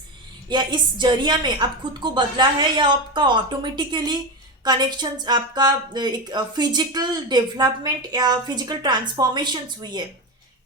या इस जरिया में आप खुद को बदला है, या आपका ऑटोमेटिकली कनेक्शंस, आपका एक फिजिकल डेवलपमेंट या फिजिकल ट्रांसफॉर्मेशंस हुई है,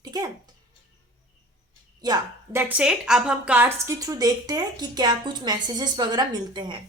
ठीक है। या दैट्स इट। अब हम कार्ड्स के थ्रू देखते हैं कि क्या कुछ मैसेजेस वगैरह मिलते हैं।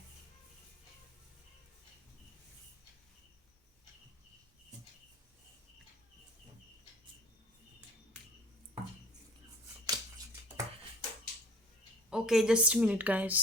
Okay just minute guys.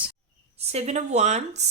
7 of Wands.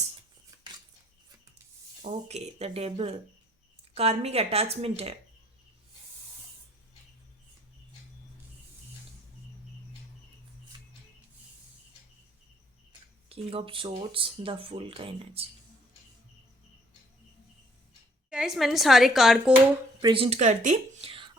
Okay the devil. Karmic attachment है. King of swords, the fool का एनर्जी. गाइस मैंने सारे कार्ड को प्रेजेंट कर दी.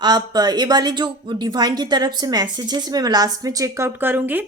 आप ये वाली जो डिवाइन की तरफ से मैसेजेस मैं लास्ट में चेकआउट करूंगी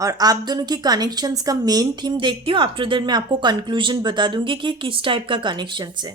और आप दोनों की कनेक्शंस का मेन थीम देखती हूँ. आफ्टर दैट मैं आपको कंक्लूजन बता दूंगी कि किस टाइप का कनेक्शन है.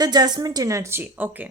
The judgement energy. ओके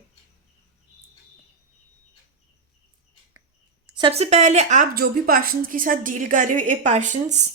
सबसे पहले आप जो भी पर्सन्स के साथ डील कर रहे हो, ये पर्सन्स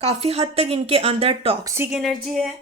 काफ़ी हद तक इनके अंदर टॉक्सिक एनर्जी है.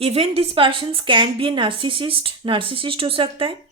Even this persons can be A narcissist हो सकता है.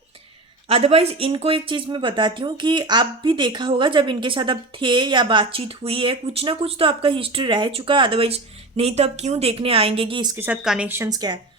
अदरवाइज इनको एक चीज़ मैं बताती हूँ कि आप भी देखा होगा जब इनके साथ अब थे या बातचीत हुई है, कुछ ना कुछ तो आपका हिस्ट्री रह चुका है. अदरवाइज नहीं तो आप क्यों देखने आएंगे कि इसके साथ कनेक्शंस क्या है.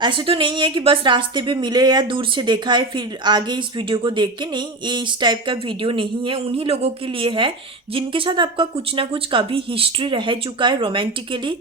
ऐसे तो नहीं है कि बस रास्ते पे मिले या दूर से देखा है फिर आगे इस वीडियो को देख के. नहीं, ये इस टाइप का वीडियो नहीं है. उन्हीं लोगों के लिए है जिनके साथ आपका कुछ ना कुछ कभी हिस्ट्री रह चुका है romantically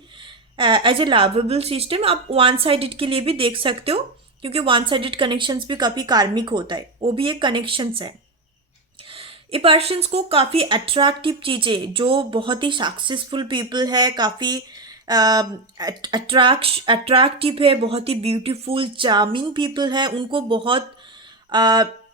as a lovable system. आप वन साइडेड के लिए भी देख सकते हो क्योंकि वन साइडेड कनेक्शंस भी काफ़ी कार्मिक होता है, वो भी एक कनेक्शंस है. ये पर्सन्स को काफ़ी अट्रैक्टिव चीज़ें, जो बहुत ही सक्सेसफुल पीपल है, काफ़ी अट्रैक्टिव है, बहुत ही ब्यूटीफुल चार्मिंग पीपल है, उनको बहुत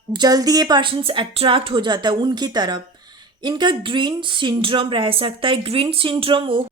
जल्दी ये पर्सन्स अट्रैक्ट हो जाता है उनकी तरफ. इनका ग्रीन सिंड्रोम रह सकता है. ग्रीन सिंड्रोम वो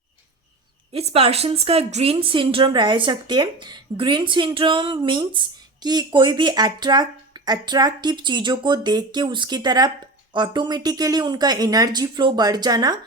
इस पर्सन्स का ग्रीन सिंड्रोम रह सकते हैं. ग्रीन सिंड्रोम मीन्स कि कोई भी अट्रैक्टिव चीज़ों को देख के उसकी तरफ ऑटोमेटिकली उनका एनर्जी फ्लो बढ़ जाना,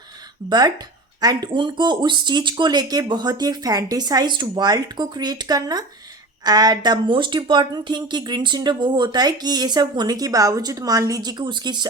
बट एंड उनको उस चीज़ को लेके बहुत ही फैंटेसाइज्ड वर्ल्ड को क्रिएट करना. At the most important thing कि ग्रीन सिंड्रोम वो होता है कि ये सब होने के बावजूद मान लीजिए कि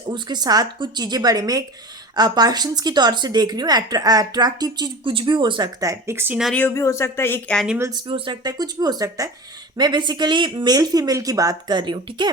उसके साथ कुछ चीज़ें बड़े में एक पर्सन्स की तौर से देख रही हूँ. अट्रैक्टिव चीज़ कुछ भी हो सकता है, एक सिनेरियो भी हो सकता है, एक एनिमल्स भी हो सकता है, कुछ भी हो सकता है. मैं बेसिकली मेल फीमेल की बात कर रही हूँ, ठीक है.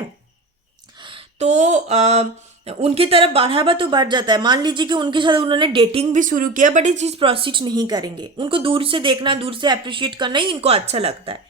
तो उनकी तरफ बढ़ावा तो बढ़ जाता है. मान लीजिए कि उनके साथ उन्होंने डेटिंग भी शुरू किया बट ये चीज़ प्रोसीड नहीं करेंगे. उनको दूर से देखना, दूर से अप्रिशिएट करना ही इनको अच्छा लगता है,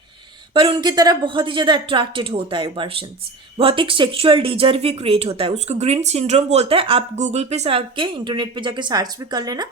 पर उनकी तरफ बहुत ही ज़्यादा अट्रैक्टेड होता है पर्सन्स. बहुत एक सेक्सुअल डिजायर भी क्रिएट होता है, उसको ग्रीन सिंड्रोम बोलते हैं. आप गूगल पे जाके इंटरनेट पे जाके सर्च भी कर लेना,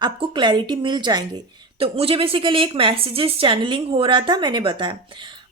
आपको क्लैरिटी मिल जाएंगे. तो मुझे बेसिकली एक मैसेजेस चैनलिंग हो रहा था, मैंने बताया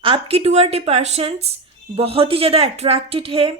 आपकी टुवर्ड ए पर्सन्स बहुत ही ज़्यादा अट्रैक्टेड है.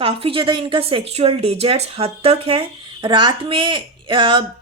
काफ़ी ज़्यादा इनका सेक्सुअल डिजायर्स हद तक है. रात में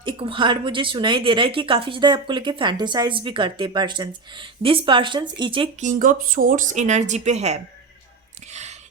एक वर्ड मुझे सुनाई दे रहा है कि काफ़ी ज़्यादा आपको लेके फैंटेसाइज भी करते हैं persons. This persons is a king of source energy पे है.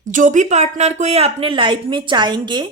जो भी पार्टनर को ये अपने लाइफ में चाहेंगे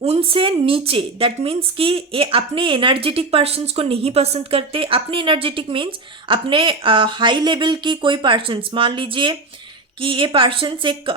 उनसे नीचे, दैट मीन्स कि ये अपने एनर्जेटिक पर्सन्स को नहीं पसंद करते. अपने एनर्जेटिक मीन्स अपने हाई लेवल की कोई पर्सन्स, मान लीजिए कि ये पर्सन्स एक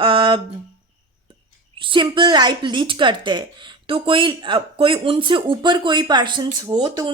सिंपल लाइफ लीड करते हैं, तो कोई उनसे ऊपर कोई पर्सन्स हो तो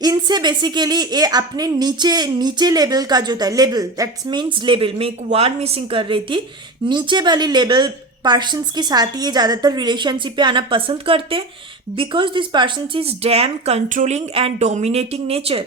इनसे बेसिकली ये अपने नीचे लेवल का जो था, लेवल दैट्स मीन्स लेवल, मैं एक वर्ड मिसिंग कर रही थी, नीचे वाली लेवल पर्सन्स के साथ ही ये ज़्यादातर रिलेशनशिप पे आना पसंद करते हैं. Because this person is damn controlling and dominating nature.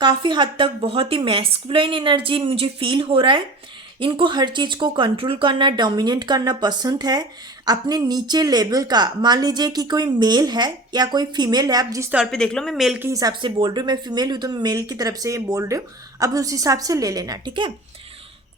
काफ़ी हद तक बहुत ही मैस्कुलाइन एनर्जी मुझे फील हो रहा है. इनको हर चीज़ को कंट्रोल करना, डोमिनेट करना पसंद है. अपने नीचे लेवल का, मान लीजिए कि कोई मेल है या कोई फीमेल है, आप जिस तौर पे देख लो, मैं मेल के हिसाब से बोल रही हूँ, मैं फीमेल हूँ तो मैं मेल की तरफ से बोल रही हूँ, अब उस हिसाब से ले लेना, ठीक है.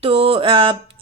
तो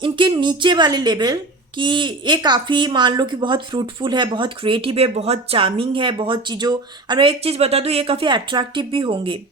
इनके नीचे वाले लेवल कि ये काफ़ी मान लो कि बहुत फ्रूटफुल है, बहुत क्रिएटिव है, बहुत चार्मिंग है, बहुत चीज़ों, और मैं एक चीज़ बता दूँ, ये काफ़ी अट्रैक्टिव भी होंगे,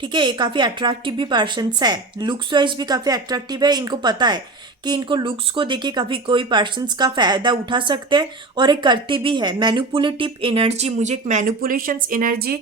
ठीक है. ये काफ़ी अट्रैक्टिव भी पर्सन्स है, लुक्स वाइज भी काफ़ी अट्रैक्टिव है. इनको पता है कि इनको लुक्स को देखे काफ़ी कोई पर्सन्स का फ़ायदा उठा सकते हैं और ये करते भी है. मैनिपुलेटिव एनर्जी, मुझे एक मैनिपुलेशंस एनर्जी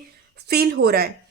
फील हो रहा है.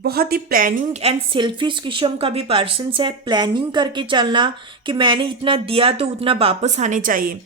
बहुत ही प्लानिंग एंड सेल्फिश किस्म का भी पर्सन्स है. प्लानिंग करके चलना कि मैंने इतना दिया तो उतना वापस आने चाहिए.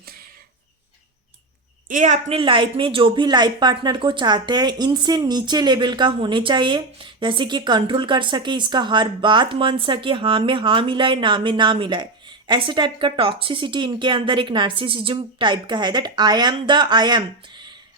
ये अपने लाइफ में जो भी लाइफ पार्टनर को चाहते हैं इनसे नीचे लेवल का होने चाहिए, जैसे कि कंट्रोल कर सके, इसका हर बात मान सके, हाँ में हाँ मिलाए, ना में ना मिलाए. ऐसे टाइप का टॉक्सिसिटी इनके अंदर एक नार्सिसिज्म टाइप का है, that I M.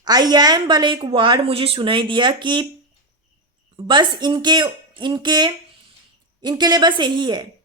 I am वाला एक वर्ड मुझे सुनाई दिया कि बस इनके इनके इनके लिए बस यही है,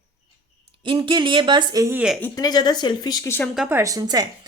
इनके लिए बस यही है, इतने ज़्यादा सेल्फिश किस्म का पर्सन है।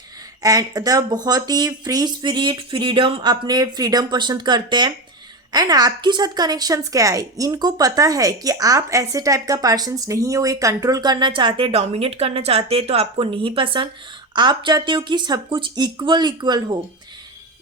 एंड द बहुत ही फ्री स्पिरिट, फ्रीडम, अपने फ्रीडम पसंद करते हैं। एंड आपके साथ कनेक्शंस क्या है, इनको पता है कि आप ऐसे टाइप का पर्सन्स नहीं हो, ये कंट्रोल करना चाहते हैं, डोमिनेट करना चाहते हैं, तो आपको नहीं पसंद। आप चाहते हो कि सब कुछ इक्वल इक्वल हो।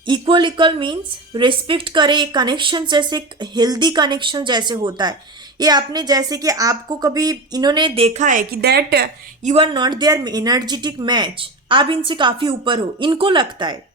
इक्वल इक्वल मीन्स रिस्पेक्ट करे, कनेक्शन जैसे हेल्दी कनेक्शन जैसे होता है। ये आपने जैसे कि आपको कभी इन्होंने देखा है कि that you are not their energetic match, आप इनसे काफ़ी ऊपर हो, इनको लगता है।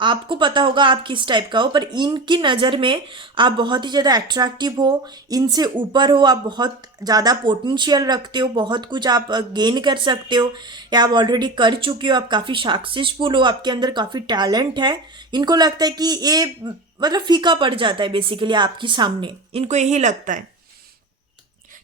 आपको पता होगा आप किस टाइप का हो, पर इनकी नज़र में आप बहुत ही ज़्यादा अट्रैक्टिव हो, इनसे ऊपर हो, आप बहुत ज़्यादा पोटेंशियल रखते हो, बहुत कुछ आप गेन कर सकते हो, या आप ऑलरेडी कर चुके हो, आप काफ़ी सक्सेसफुल हो, आपके अंदर काफ़ी टैलेंट है। इनको लगता है कि ये मतलब फीका पड़ जाता है बेसिकली आपके सामने, इनको यही लगता है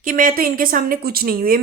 कि मैं तो इनके सामने कुछ नहीं हूँ, ये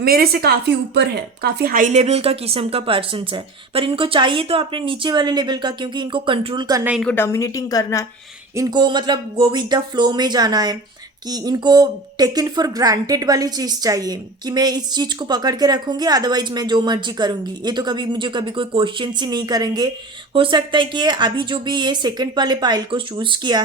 मेरे से काफ़ी ऊपर है, काफ़ी हाई लेवल का किस्म का पर्सन है। पर इनको चाहिए तो अपने नीचे वाले लेवल का, क्योंकि इनको कंट्रोल करना है, इनको डोमिनेटिंग करना है, इनको मतलब गो विद द फ्लो में जाना है, कि इनको टेकन फॉर ग्रांटेड वाली चीज़ चाहिए कि मैं इस चीज़ को पकड़ के रखूँगी, अदरवाइज मैं जो मर्जी करूँगी, ये तो कभी मुझे कभी कोई क्वेश्चन ही नहीं करेंगे। हो सकता है कि अभी जो भी ये सेकंड वाले पाइल को चूज़ किया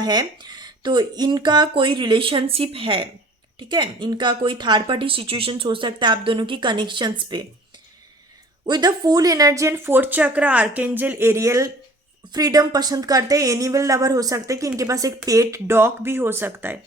है, तो इनका कोई रिलेशनशिप है, ठीक है, इनका कोई थर्ड पार्टी सिचुएशन हो सकता है आप दोनों की कनेक्शंस पे। With the full energy and fourth चक्र आर्केंजल एरियल, फ्रीडम पसंद करते हैं, एनिमल लवर हो सकते हैं कि इनके पास एक पेट डॉग भी हो सकता है।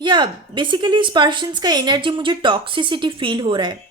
या बेसिकली इस पर्सन का एनर्जी मुझे टॉक्सिसिटी फील हो रहा है।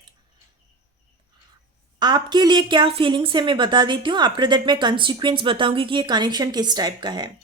आपके लिए क्या फीलिंग्स है मैं बता देती हूँ, आफ्टर दैट मैं कंसिक्वेंस बताऊंगी कि ये कनेक्शन किस टाइप का है।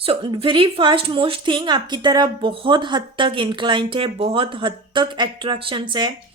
So very first most thing, आपकी तरह बहुत हद तक इंक्लाइंट है, बहुत हद तक अट्रैक्शंस है,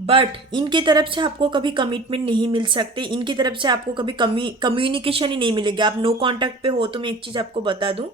बट इनकी तरफ से आपको कभी कमिटमेंट नहीं मिल सकते, इनकी तरफ से आपको कभी कम्युनिकेशन ही नहीं मिलेगी। आप नो कांटेक्ट पे हो तो मैं एक चीज़ आपको बता दूं,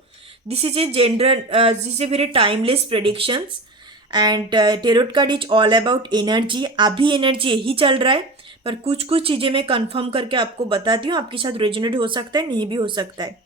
this is a gender, this is very timeless predictions and tarot card is all about energy. अभी एनर्जी यही चल रहा है, पर कुछ कुछ चीज़ें मैं कंफर्म करके आपको बताती हूँ, आपके साथ रेजोनेट हो सकता है, नहीं भी हो सकता है।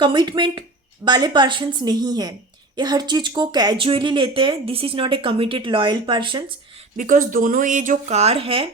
कमिटमेंट वाले पर्सन्स नहीं है, ये हर चीज़ को कैजुअली लेते हैं। This is not a committed loyal persons, because दोनों ये जो कार्ड है,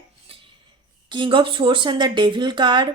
king of source and the devil card,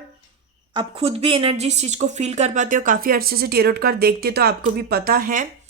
आप खुद भी एनर्जी इस चीज़ को फील कर पाते हो, काफ़ी अर्से से टेरोट कार्ड देखते हो तो आपको भी पता है।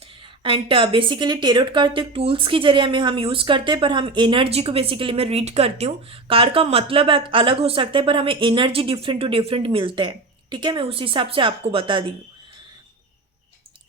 एंड बेसिकली टेरोट कार्ड तो एक टूल्स की जरिए में हम यूज़ करते हैं, पर हम एनर्जी को बेसिकली मैं रीड करती हूँ। कार्ड का मतलब अलग हो सकता है, पर हमें एनर्जी डिफरेंट टू डिफरेंट मिलता है, ठीक है, मैं उस हिसाब से आपको बता दी।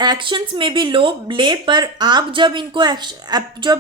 एक्शंस में भी लो ले, पर आप जब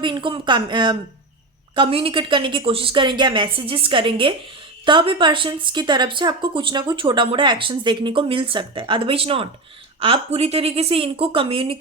इनको कम्युनिकेट करने की कोशिश करेंगे या मैसेजेस करेंगे, तब भी पर्सन्स की तरफ से आपको कुछ ना कुछ छोटा मोटा एक्शंस देखने को मिल सकता है, अदरवाइज नॉट। आप पूरी तरीके से इनको कमिटमेंट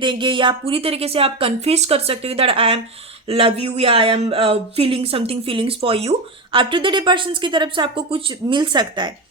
देंगे, या पूरी तरीके से आप कन्फ्यूज कर सकते हो that I am love you, या I am feeling something feelings for you. After the day persons की तरफ से आपको कुछ मिल सकता है।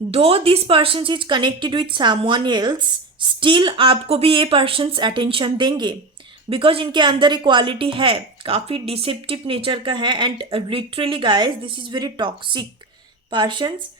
Though this person is connected with someone else, still आपको भी ये पर्सन्स अटेंशन देंगे, बिकॉज इनके अंदर इक्वालिटी है, काफ़ी डिसेप्टिव नेचर का है। And literally guys this is very toxic persons.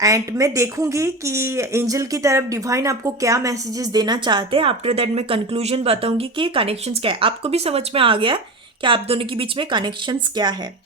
And मैं देखूंगी कि एंजल की तरफ डिवाइन आपको क्या मैसेजेस देना चाहते हैं। आफ्टर दैट मैं कंक्लूजन बताऊंगी कि कनेक्शंस क्या है, आपको भी समझ में आ गया कि आप दोनों के बीच में कनेक्शंस क्या है।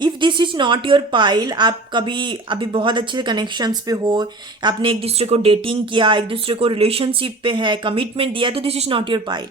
If this is not your pile, आप कभी अभी बहुत अच्छे कनेक्शंस पे हो, आपने एक दूसरे को डेटिंग किया, एक दूसरे को रिलेशनशिप पे है, कमिटमेंट दिया, तो this is not your pile.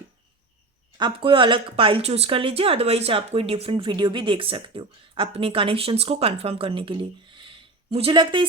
आप कोई अलग पाइल चूज कर लीजिए, अदरवाइज आप कोई डिफरेंट वीडियो भी देख सकते हो अपने कनेक्शंस को कंफर्म करने के लिए। मुझे लगता है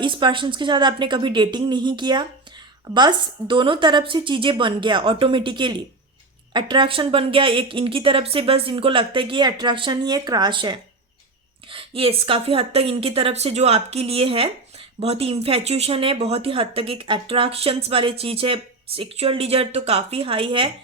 इस पर्सन्स के साथ आपने कभी डेटिंग नहीं किया, बस दोनों तरफ से चीज़ें बन गया ऑटोमेटिकली, अट्रैक्शन बन गया एक इनकी तरफ से, बस इनको लगता है कि ये अट्रैक्शन ही है, क्रश है। यस, काफ़ी हद तक इनकी तरफ से जो आपके लिए है बहुत ही इन्फैचुएशन है, बहुत ही हद तक एक अट्रैक्शंस वाली चीज़ है, सेक्सुअल डिजायर तो काफ़ी हाई है।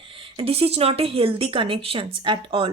This is not a healthy connections at all,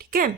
ठीक है।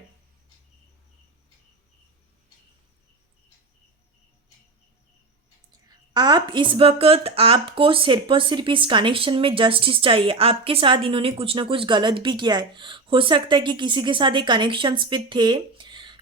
आप इस वक्त आपको सिर्फ और सिर्फ इस कनेक्शन में जस्टिस चाहिए। आपके साथ इन्होंने कुछ ना कुछ गलत भी किया है। हो सकता है कि किसी के साथ एक कनेक्शंस पे थे,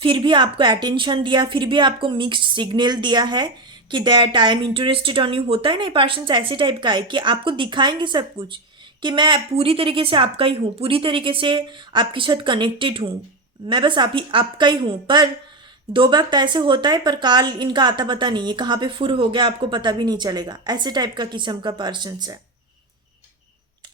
फिर भी आपको अटेंशन दिया, फिर भी आपको मिक्स्ड सिग्नल दिया है कि that I am interested on you. होता है ना, पर्सन ऐसे टाइप का है कि आपको दिखाएंगे सब कुछ कि मैं पूरी तरीके से आपका ही हूँ, पूरी तरीके से आपके साथ कनेक्टेड हूँ, मैं बस आप ही आपका ही हूँ। पर दो वक्त ऐसे होता है, पर काल इनका आता पता नहीं है, कहाँ पे फुर हो गया आपको पता भी नहीं चलेगा। ऐसे टाइप का किस्म का पर्सन है।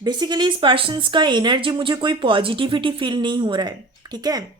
बेसिकली इस पर्सन का एनर्जी मुझे कोई पॉजिटिविटी फील नहीं हो रहा है, ठीक है।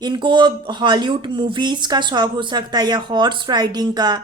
इनको हॉलीवुड मूवीज का शौक हो सकता है या हॉर्स राइडिंग का।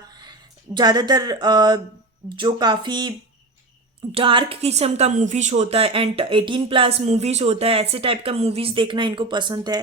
ज़्यादातर जो काफ़ी डार्क किस्म का मूवीज होता है एंड 18+ मूवीज होता है, ऐसे टाइप का मूवीज देखना इनको पसंद है।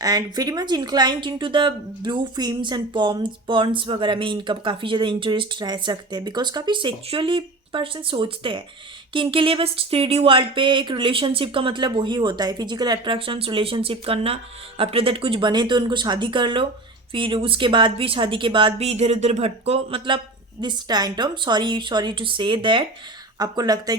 And very much inclined in to the blue films and porns वगैरह में इनका काफ़ी ज़्यादा इंटरेस्ट रह सकते हैं, बिकॉज काफ़ी सेक्सुअली पर्सन सोचते हैं कि इनके लिए बस 3D वर्ल्ड पे एक रिलेशनशिप का मतलब वही होता है, फिजिकल अट्रैक्शन, रिलेशनशिप करना। आफ्टर दैट कुछ बने तो उनको शादी कर लो, फिर उसके बाद भी, शादी के बाद भी इधर उधर भटको, मतलब this kind of, sorry to say that आपको लगता है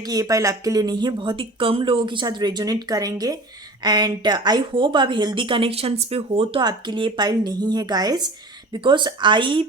कि ये पाइल आपके लिए नहीं है। बहुत ही कम लोगों के साथ रेजोनेट करेंगे एंड आई होप आप हेल्दी कनेक्शंस पे हो तो आपके लिए पाइल नहीं है guys, because I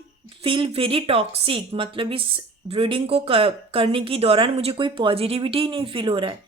feel very toxic. मतलब इस रीडिंग को करने के दौरान मुझे कोई पॉजिटिविटी नहीं फील हो रहा है।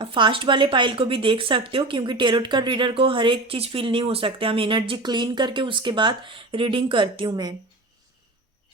अब फास्ट वाले पाइल को भी देख सकते हो, क्योंकि टेरोट का रीडर को हर एक चीज़ फील नहीं हो सकते, हम एनर्जी क्लीन करके उसके बाद रीडिंग करती हूँ मैं।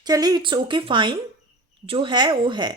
चलिए, इट्स ओके फाइन, जो है वो है,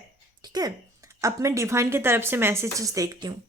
ठीक है। अब मैं डिवाइन की तरफ से मैसेजेस देखती हूँ।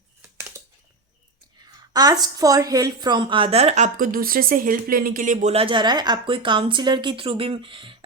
Ask for help from other, आपको दूसरे से हेल्प लेने के लिए बोला जा रहा है। आप कोई काउंसलर के थ्रू भी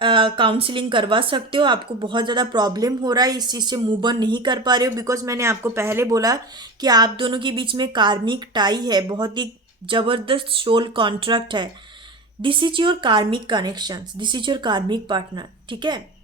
काउंसलिंग करवा सकते हो। आपको बहुत ज़्यादा प्रॉब्लम हो रहा है, इस चीज़ से मूव ऑन नहीं कर पा रहे हो, बिकॉज मैंने आपको पहले बोला कि आप दोनों के बीच में कार्मिक टाई है, बहुत ही ज़बरदस्त सोल कॉन्ट्रैक्ट है। दिस इज योर कार्मिक कनेक्शंस, दिस इज योर कार्मिक पार्टनर, ठीक है।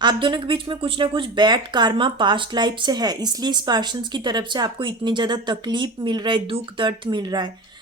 आप दोनों के बीच में कुछ ना कुछ बैड कार्मा पास्ट लाइफ से है, इसलिए इस पर्सन की तरफ से आपको इतनी ज़्यादा तकलीफ मिल रहा है, दुख दर्द मिल रहा है।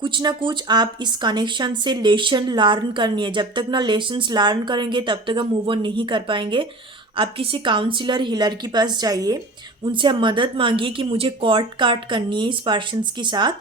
कुछ ना कुछ आप इस कनेक्शन से लेसन लर्न करनी है। जब तक ना लेसन्स लर्न करेंगे तब तक हम मूव ऑन नहीं कर पाएंगे। आप किसी काउंसलर हीलर के पास जाइए, उनसे आप मदद मांगिए कि मुझे कॉर्ड काट करनी है इस पर्सन के साथ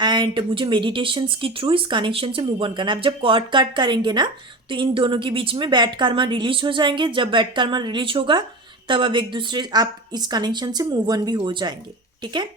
एंड मुझे मेडिटेशंस के थ्रू इस कनेक्शन से मूव ऑन करना है। आप जब कॉर्ड काट करेंगे ना तो इन दोनों के बीच में बैड कर्मा रिलीज हो जाएंगे। जब बैड कर्मा रिलीज होगा तब आप इस कनेक्शन से मूव ऑन भी हो जाएंगे, ठीक है।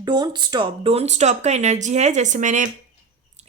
डोंट स्टॉप का एनर्जी है। जैसे मैंने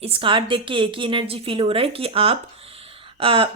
इस कार्ड देख के एक ही एनर्जी फील हो रहा है कि आप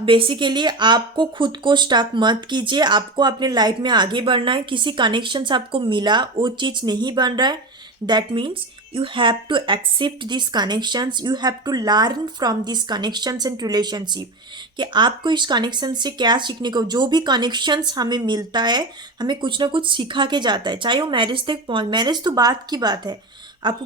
बेसिकली आपको खुद को स्टक मत कीजिए, आपको अपने लाइफ में आगे बढ़ना है। किसी कनेक्शन से आपको मिला वो चीज़ नहीं बन रहा है, that means you have to accept this connections, you have to learn from this connections and relationship, कि आपको इस कनेक्शन से क्या सीखने को। जो भी कनेक्शंस हमें मिलता है हमें कुछ ना कुछ सिखा के जाता है, चाहे वो मैरिज तक पहुँच, मैरिज तो बात की बात है, आपको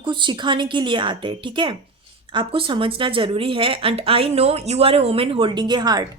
कुछ सिखाने के लिए आते हैं, ठीक है। आपको समझना जरूरी है। And I know you are a women holding a heart.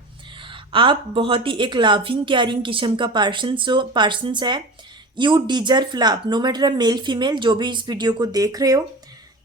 आप बहुत ही एक लविंग केयरिंग किस्म का पर्सन है। You deserve love, no matter male female जो भी इस वीडियो को देख रहे हो,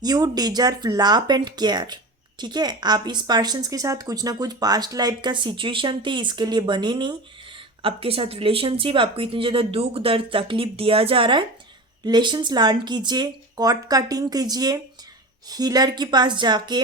you deserve love and care, ठीक है। आप इस पर्सन के साथ कुछ ना कुछ पास्ट लाइफ का सिचुएशन थे, इसके लिए बने नहीं। आपके साथ रिलेशनशिप, आपको इतनी ज़्यादा दुख दर्द तकलीफ दिया जा रहा है। लेसन्स लर्न कीजिए, कॉर्ड कटिंग कीजिए, हीलर के पास जाके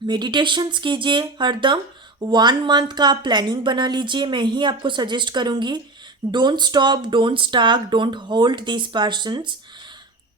मेडिटेशंस कीजिए हरदम। 1 मंथ का आप प्लानिंग बना लीजिए, मैं ही आपको सजेस्ट करूँगी। Don't stop, don't stalk, don't hold this persons.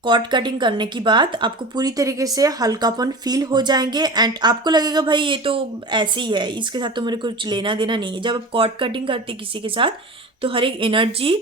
Cord cutting करने के बाद आपको पूरी तरीके से हल्कापन फील हो जाएंगे एंड आपको लगेगा भाई ये तो ऐसे ही है, इसके साथ तो मेरे को कुछ लेना देना नहीं है। जब आप कॉर्ड कटिंग करते किसी के साथ तो हर एक एनर्जी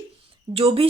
जो भी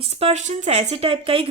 इस पर्सन से ऐसे टाइप का एक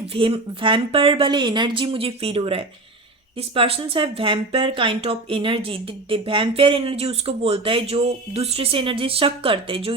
वैम्पायर वाले एनर्जी मुझे फील हो रहा है। दिस पर्सन है vampire kind of energy. Vampire energy उसको बोलता है जो दूसरे से एनर्जी शक करते हैं, जो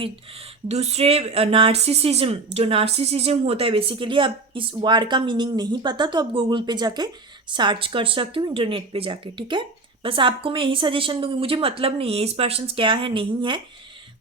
दूसरे नार्सिसिज्म, जो नार्सिसिज्म होता है बेसिकली। आप इस वर्ड का मीनिंग नहीं पता तो आप गूगल पे जाके सर्च कर सकते हो, इंटरनेट पे जाके, ठीक है। बस आपको मैं यही सजेशन दूंगी, मुझे मतलब नहीं है इस पर्सन क्या है नहीं है,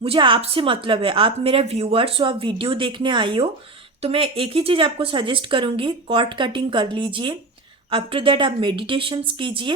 मुझे आपसे मतलब है। आप मेरा व्यूअर्स हो, आप वीडियो देखने आई हो, तो मैं एक ही चीज़ आपको सजेस्ट करूँगी, कॉर्ड कटिंग कर लीजिए। आफ्टर दैट आप मेडिटेशंस कीजिए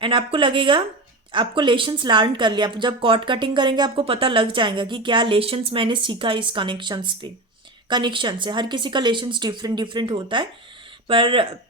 एंड आपको लगेगा आपको लेशंस लर्न कर लिया, आप जब कॉर्ड कटिंग करेंगे आपको पता लग जाएगा कि क्या लेशंस मैंने सीखा इस कनेक्शंस पे, कनेक्शन से। हर किसी का लेशंस डिफरेंट डिफरेंट होता है, पर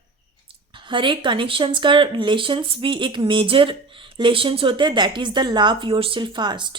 हर एक कनेक्शंस का लेशंस भी एक मेजर लेशंस होते हैं, that is the love your self first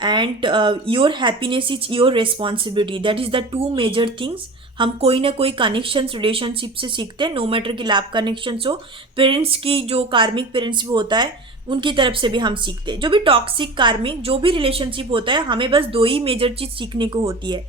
and your happiness is your responsibility, that is the two major things हम कोई ना कोई कनेक्शंस रिलेशनशिप से सीखते हैं, नो मैटर कि लैब कनेक्शंस हो, पेरेंट्स की जो कार्मिक पेरेंट्स भी होता है उनकी तरफ से भी हम सीखते हैं, जो भी टॉक्सिक कार्मिक जो भी रिलेशनशिप होता है, हमें बस दो ही मेजर चीज़ सीखने को होती है,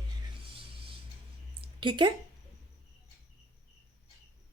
ठीक है।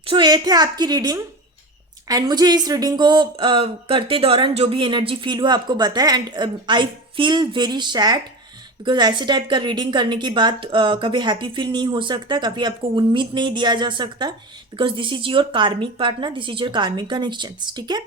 सो ये थे आपकी रीडिंग, एंड मुझे इस रीडिंग को करते दौरान जो भी एनर्जी फील हुआ आपको बताया, and I feel very sad because ऐसे टाइप का रीडिंग करने के बाद कभी हैप्पी फील नहीं हो सकता, कभी आपको उम्मीद नहीं दिया जा सकता, बिकॉज दिस इज योर कार्मिक पार्टनर, दिस इज योर कार्मिक कनेक्शंस, ठीक है।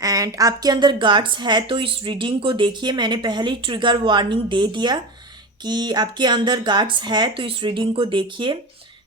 एंड आपके अंदर गार्ड्स है तो इस रीडिंग को देखिए, मैंने पहले ही ट्रिगर वार्निंग दे दिया कि आपके अंदर गार्ड्स है तो इस रीडिंग को देखिए,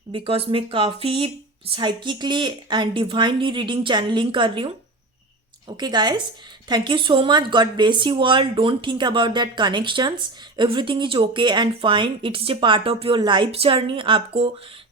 बिकॉज मैं काफ़ी psychically and divinely reading channelling कर रही हूँ। Okay guys, thank you so much. God bless you all. Don't think about that connections. Everything is okay and fine. It is a part of your life journey. आपको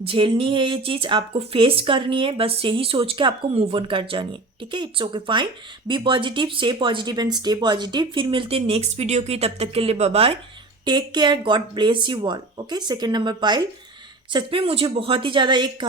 झेलनी है ये चीज़, आपको फेस करनी है, बस यही सोच के आपको मूव ऑन कर जानी है, ठीक है। It's okay fine, be positive, stay positive and stay positive. फिर मिलते हैं नेक्स्ट वीडियो की, तब तक के लिए bye bye, take care, God bless you all. Okay, second number pile, सच में मुझे बहुत ही ज़्यादा एक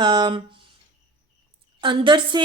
अंदर से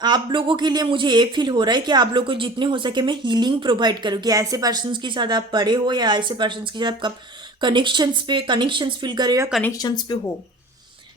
आप लोगों के लिए मुझे ये फील हो रहा है कि आप लोगों को जितने हो सके मैं हीलिंग प्रोवाइड करूँ, कि ऐसे पर्सन्स के साथ आप पड़े हो या ऐसे पर्सन्स के साथ कब कनेक्शंस फील कर रहे हो या कनेक्शंस पे हो,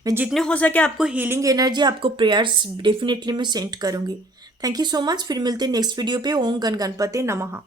मैं जितने हो सके आपको हीलिंग एनर्जी, आपको प्रेयर्स डेफिनेटली मैं सेंड करूँगी। थैंक यू सो मच, फिर मिलते हैं नेक्स्ट वीडियो पे। ओम गण गणपते नमः।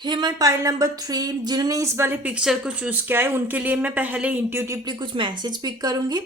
हे माय पाइल नंबर 3, जिन्होंने इस वाले पिक्चर को चूज किया है उनके लिए मैं पहले इंट्यूटिवली कुछ मैसेज पिक करूंगी,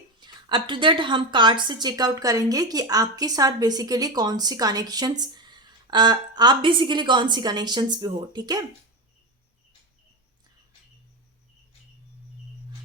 अप टू दैट हम कार्ड से चेकआउट करेंगे कि आपके साथ बेसिकली कौन सी कनेक्शंस, आप बेसिकली कौन सी कनेक्शंस पे हो, ठीक है।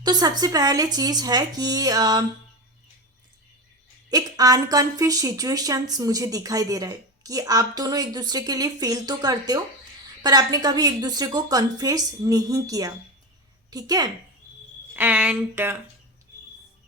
तो सबसे पहले चीज है कि एक अनकन्फ्यूज सिचुएशंस मुझे दिखाई दे रहा है कि आप दोनों एक दूसरे के लिए फील तो करते हो, पर आपने कभी एक दूसरे को कन्फेस नहीं किया, ठीक है। एंड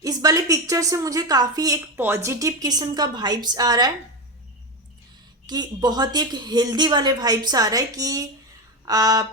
इस वाले पिक्चर से मुझे काफ़ी एक पॉजिटिव किस्म का वाइब्स आ रहा है, कि बहुत ही एक हेल्दी वाले वाइब्स आ रहा है कि आ,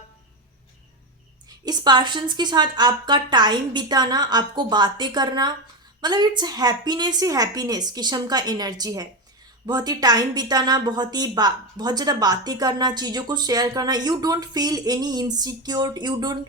इस पर्सन्स के साथ आपका टाइम बिताना, आपको बातें करना, मतलब इट्स हैप्पीनेस ही हैप्पीनेस किस्म का एनर्जी है। बहुत ही टाइम बिताना, बहुत ज़्यादा बातें करना, चीज़ों को शेयर करना, you don't feel any insecure, you don't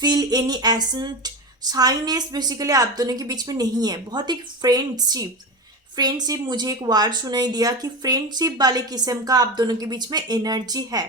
feel any ascent shyness basically आप दोनों के बीच में नहीं है। बहुत एक फ्रेंडशिप मुझे एक वर्ड सुनाई दिया कि फ्रेंडशिप वाले किस्म का आप दोनों के बीच में एनर्जी है।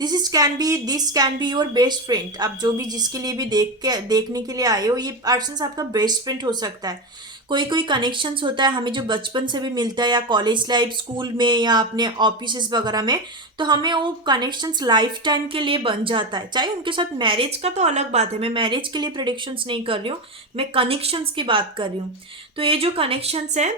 This can be your best friend. आप जो भी जिसके लिए भी देखने के लिए आए हो, ये पर्सन आपका बेस्ट फ्रेंड हो सकता है। कोई कोई कनेक्शंस होता है हमें जो बचपन से भी मिलता है, या कॉलेज लाइफ, स्कूल में, या अपने ऑफिस वगैरह में, तो हमें वो कनेक्शंस लाइफ टाइम के लिए बन जाता है। चाहे उनके साथ मैरिज का तो अलग बात है, मैं मैरिज के लिए प्रेडिक्शंस नहीं कर रही हूँ, मैं कनेक्शंस की बात कर रही हूँ। तो ये जो कनेक्शंस है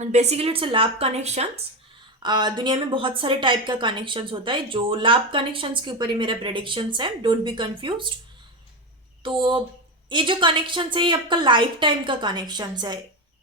बेसिकली इट्स लव कनेक्शंस। दुनिया में बहुत सारे टाइप का कनेक्शंस होता है, जो लव कनेक्शंस के ऊपर ही मेरा प्रेडिक्शंस है, डोंट बी कंफ्यूज्ड। तो ये जो कनेक्शन है ये आपका लाइफ टाइम का कनेक्शन है।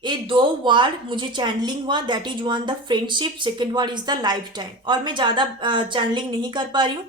ये दो वर्ड मुझे चैनलिंग हुआ, that is one the friendship, second word is the life time. और मैं ज़्यादा चैनलिंग नहीं कर पा रही हूँ,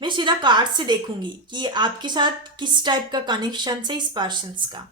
मैं सीधा कार्ड से देखूंगी कि आपके साथ किस टाइप का कनेक्शन है इस पर्सन का।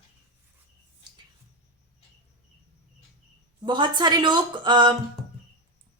बहुत सारे लोग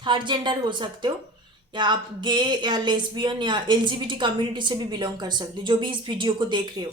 थर्ड जेंडर हो सकते हो, या आप गे या लेस्बियन या एलजीबीटी कम्युनिटी से भी बिलोंग कर सकते हो, जो भी इस वीडियो को देख रहे हो,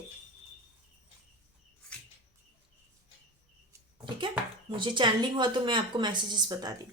ठीक है। मुझे चैनलिंग हुआ तो मैं आपको मैसेजेस बता दी।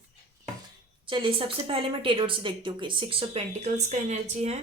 चलिए सबसे पहले मैं टेरोट से देखती हूँ कि 6 ऑफ पेंटिकल्स का एनर्जी है,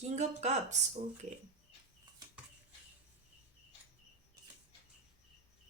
king of cups, okay,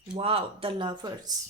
wow, the lovers,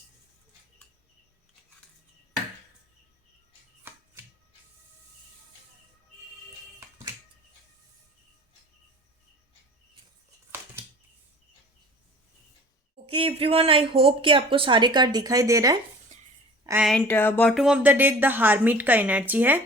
okay everyone, I hope कि आपको सारे कार्ड दिखाई दे रहा है। And bottom of the deck the hermit का एनर्जी है।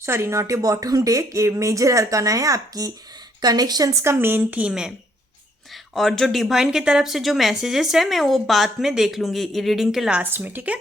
Sorry, not a bottom deck, ये मेजर अरकाना है, आपकी कनेक्शंस का मेन थीम है। और जो डिवाइन की तरफ से जो मैसेजेस है मैं वो बाद में देख लूँगी रीडिंग के लास्ट में, ठीक है।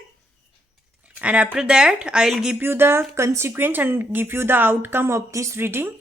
And after that I will give you the consequence and give you the outcome of this reading.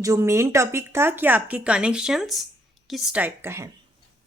जो मेन टॉपिक था कि आपके कनेक्शंस किस टाइप का है।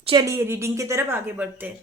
चलिए रीडिंग की तरफ आगे बढ़ते हैं।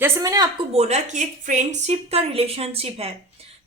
जैसे मैंने आपको बोला कि एक फ्रेंडशिप का रिलेशनशिप है।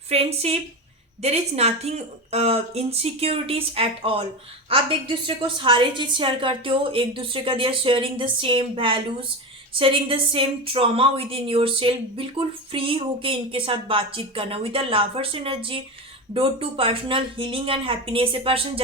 Friendship, there is nothing insecurities at all. आप एक दूसरे को सारे चीज़ शेयर करते हो, एक दूसरे का दिया sharing the same values, sharing the same trauma with in your self. बिल्कुल फ्री होके इनके साथ बातचीत करना with the lovers energy, door to personal healing and happiness. A person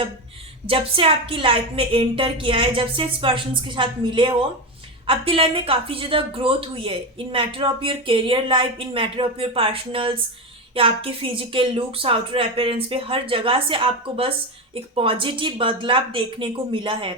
जब से आपकी लाइफ में एंटर किया है, जब से इस पर्सन के साथ मिले हो, आपकी लाइफ में काफ़ी ज़्यादा ग्रोथ हुई है in matter of your career life, in matter of your personals, या आपके फिजिकल लुक्स, आउटर अपीयरेंस पे हर जगह से आपको बस एक पॉजिटिव बदलाव देखने को मिला है।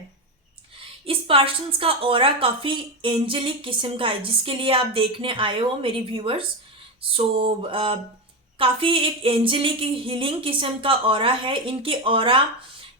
इस पर्सन का ऑरा काफ़ी एंजेलिक किस्म का है, जिसके लिए आप देखने आए हो मेरी व्यूअर्स। सो काफ़ी एक एंजेलिक हीलिंग किस्म का ऑरा है। इनकी ऑरा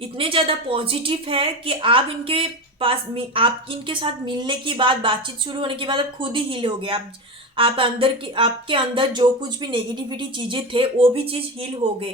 इतने ज़्यादा पॉजिटिव है कि आप इनके पास आप इनके साथ मिलने की बाद, बातचीत शुरू होने के बाद आप खुद ही हील हो गए। आप अंदर की, आपके अंदर जो कुछ भी नेगेटिविटी चीज़ें थे वो भी चीज़ हील हो गए,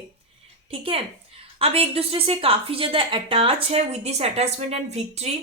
ठीक है। अब एक दूसरे से काफ़ी ज़्यादा अटैच है with this attachment and victory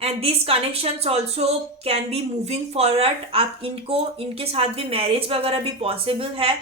and this connections also can be moving forward. आप इनके साथ भी मैरिज वगैरह भी पॉसिबल है।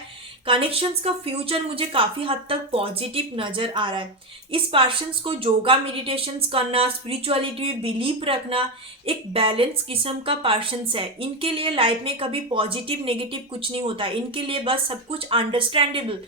कनेक्शंस का फ्यूचर मुझे काफ़ी हद तक पॉजिटिव नज़र आ रहा है। इस पर्सन्स को योगा मेडिटेशंस करना, स्पिरिचुअलिटी में बिलीव रखना, एक बैलेंस किस्म का पर्सन्स है। इनके लिए लाइफ में कभी पॉजिटिव नेगेटिव कुछ नहीं होता, इनके लिए बस सब कुछ अंडरस्टैंडेबल।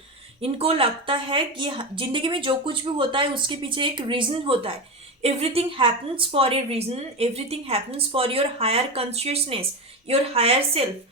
इनको लगता है कि ज़िंदगी में जो कुछ भी होता है उसके पीछे एक रीज़न होता है। Everything happens for a reason, everything happens for your higher consciousness, your higher self.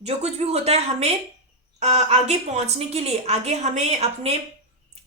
जो कुछ भी होता है हमें आगे पहुंचने के लिए, आगे हमें अपने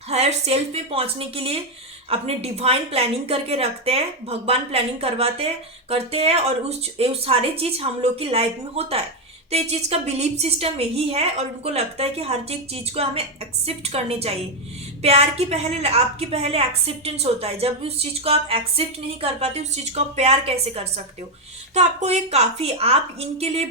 हायर सेल्फ में पहुंचने के लिए अपने डिवाइन प्लानिंग करके रखते हैं, भगवान प्लानिंग करते हैं और उस सारे चीज़ हम लोग की लाइफ में होता है। तो ये चीज़ का बिलीफ सिस्टम यही है और उनको लगता है कि हर चीज़ को हमें एक्सेप्ट करनी चाहिए। प्यार की आपकी पहले एक्सेप्टेंस होता है। जब उस चीज़ को आप एक्सेप्ट नहीं कर पाते, उस चीज़ को आप प्यार कैसे कर सकते हो। तो आपको ये काफ़ी, आप इनके लिए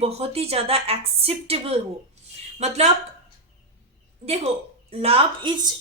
बहुत ही ज़्यादा एक्सेप्टेबल हो। मतलब देखो, love is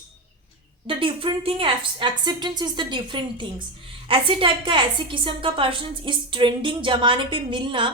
the different thing, acceptance is the different things. ऐसे टाइप का, ऐसे किस्म का पर्सन इस ट्रेंडिंग जमाने पे मिलना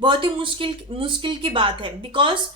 बहुत ही मुश्किल की बात है। बिकॉज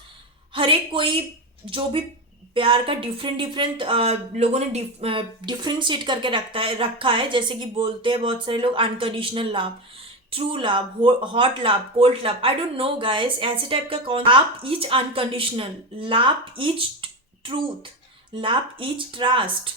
हर एक कोई जो भी प्यार का डिफरेंट लोगों ने डिफरेंशिएट करके रखा है। जैसे कि बोलते हैं बहुत सारे लोग unconditional love, true love, hot love, cold love, I don't know guys, ऐसे टाइप का कौन। Love is unconditional, love is truth, love is trust,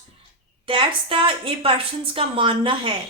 that's the A persons का मानना है,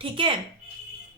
ठीक है।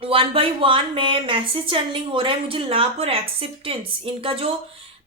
1 by 1 में मैसेज चैनलिंग हो रहा है। मुझे लव और एक्सेप्टेंस, इनका जो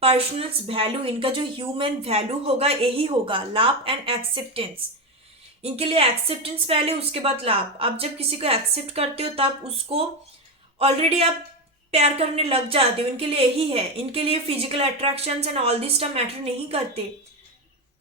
पर्सनल्स वैल्यू, इनका जो ह्यूमन वैल्यू होगा यही होगा, लव एंड एक्सेप्टेंस। इनके लिए एक्सेप्टेंस पहले, उसके बाद लव। आप जब किसी को एक्सेप्ट करते हो तब उसको ऑलरेडी आप प्यार करने लग जाते हो। इनके लिए यही है। इनके लिए physical attractions and all this stuff matter नहीं करते।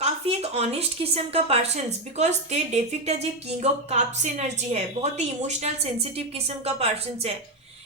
काफ़ी एक ऑनेस्ट किस्म का persons, because they depict as a king of cups energy है। बहुत ही इमोशनल सेंसिटिव किस्म का पर्सन्स है।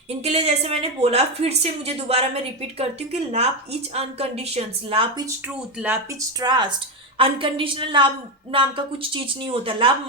इनके लिए जैसे मैंने बोला, फिर से मुझे दोबारा मैं रिपीट करती हूँ कि love is unconditions, love is truth, love is trust. Unconditional love नाम का कुछ चीज नहीं होता। लव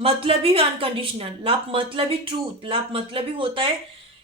मतलब ही अनकंडीशनल, लव मतलब ही ट्रूथ, लव मतलब ही होता है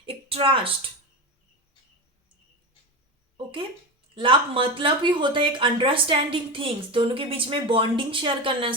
एक ट्रस्ट, ओके। लव मतलब ही होता है एक अंडरस्टैंडिंग थिंग्स, दोनों के बीच में बॉन्डिंग शेयर करना,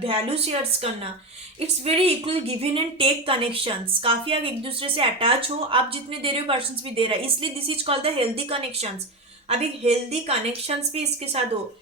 वैल्यू शेयर्स करना। It's very equal given and take connections. काफ़ी आप एक दूसरे से अटैच हो, आप जितने दे रहे हो पर्सन भी दे रहा है, इसलिए this is called the healthy connections. अब एक हेल्दी कनेक्शंस भी इसके साथ हो।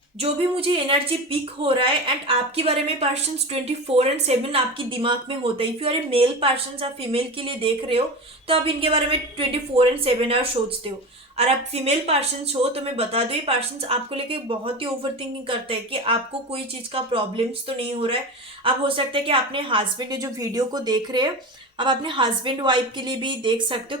जो भी मुझे एनर्जी पिक हो रहा है, एंड आपके बारे में पर्सन 24/7 आपकी दिमाग में होता है। If you are a male person, आप फीमेल के लिए देख रहे हो तो आप इनके बारे में 24/7 आवर सोचते हो। और आप फीमेल पर्सन हो तो मैं बता दूँ, ये पर्सन आपको लेके बहुत ही ओवर थिंकिंग करता है कि आपको कोई चीज़ का प्रॉब्लम्स तो नहीं हो रहा है। अब हो सकता है कि आपने हस्बैंड के जो वीडियो को देख रहे हैं, आप अपने हस्बैंड वाइफ के लिए भी देख सकते हो,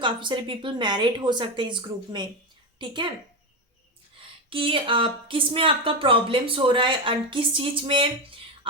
काफ़ी सारे पीपल मैरिड हो सकते हैं इस ग्रुप में, ठीक है। कि किस में आपका प्रॉब्लम्स हो रहा है और किस चीज़ में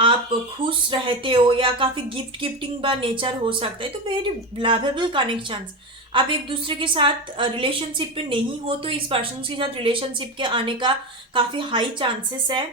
आप खुश रहते हो, या काफ़ी गिफ्टिंग का नेचर हो सकता है। तो वेरी लवेबल कनेक्शंस। आप एक दूसरे के साथ रिलेशनशिप में नहीं हो तो इस पर्सन के साथ रिलेशनशिप के आने का काफ़ी हाई चांसेस है।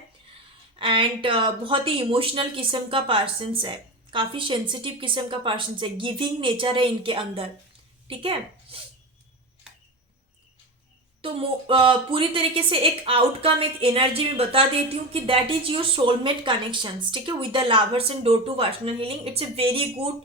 एंड बहुत ही इमोशनल किस्म का पर्सन्स है, काफ़ी सेंसिटिव किस्म का पर्सन्स है, गिविंग नेचर है इनके अंदर, ठीक है। तो पूरी तरीके से एक आउटकम, एक एनर्जी में बता देती हूँ कि that is your soulmate connections, ठीक है, with the lovers and door to personal healing. It's a very good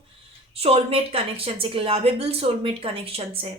soulmate connections, एक लवेबल सोलमेट कनेक्शंस है।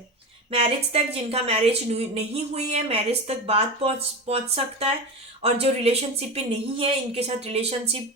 मैरिज तक, जिनका मैरिज नहीं हुई है, मैरिज तक बात पहुंच सकता है। और जो रिलेशनशिप पे नहीं है, इनके साथ रिलेशनशिप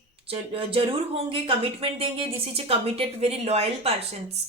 जरूर होंगे, कमिटमेंट देंगे। This is A committed very loyal persons,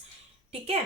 ठीक है।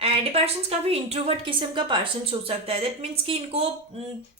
एंड पर्सन्स काफ़ी इंट्रोवर्ट किस्म का पर्सन्स हो सकता है। दैट मीन्स कि इनको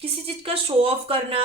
किसी चीज़ का शो ऑफ करना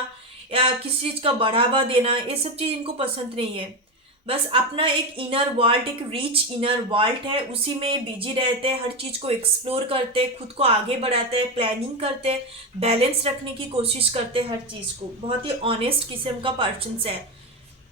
या किसी चीज़ का बढ़ावा देना, ये सब चीज़ इनको पसंद नहीं है। बस अपना एक इनर वर्ल्ड, एक रिच इनर वर्ल्ड है, उसी में बिजी रहते हैं, हर चीज़ को एक्सप्लोर करते हैं, खुद को आगे बढ़ाते हैं, प्लानिंग करते हैं, बैलेंस रखने की कोशिश करते हैं हर चीज़ को। बहुत ही ऑनेस्ट किस्म का पर्सन्स है,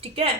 ठीक है।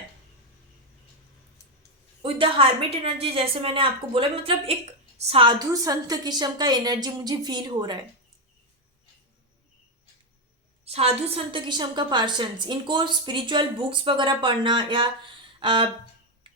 विद द हार्मिट एनर्जी, जैसे मैंने आपको बोला, मतलब एक साधु संत किस्म का एनर्जी मुझे फील हो रहा है। साधु संत किस्म का पर्सन्स, इनको स्पिरिचुअल बुक्स वगैरह पढ़ना या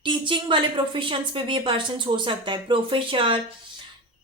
टीचिंग वाले प्रोफेशंस पे भी ये पर्सन्स हो सकता है। प्रोफेसर,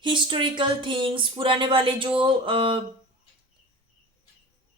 हिस्टोरिकल थिंग्स, पुराने वाले जो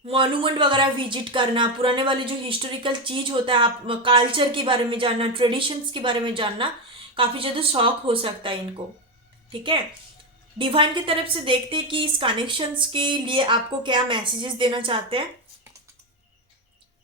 मॉन्यूमेंट वगैरह विजिट करना, पुराने वाली जो हिस्टोरिकल चीज़ होता है, आप कल्चर के बारे में जानना, ट्रेडिशंस के बारे में जानना, काफ़ी ज़्यादा शौक हो सकता है इनको, ठीक है। डिवाइन की तरफ से देखते हैं कि इस कनेक्शंस के लिए आपको क्या मैसेजेस देना चाहते हैं।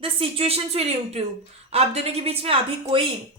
The situations will improve. आप दोनों के बीच में अभी कोई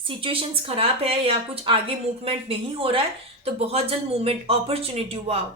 सिचुएशंस खराब है या कुछ आगे मूवमेंट नहीं हो रहा है, तो बहुत जल्द मूवमेंट, अपॉर्चुनिटी, वाओ,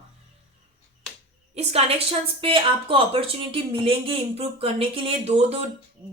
इस कनेक्शंस पे आपको अपॉर्चुनिटी मिलेंगे इम्प्रूव करने के लिए। दो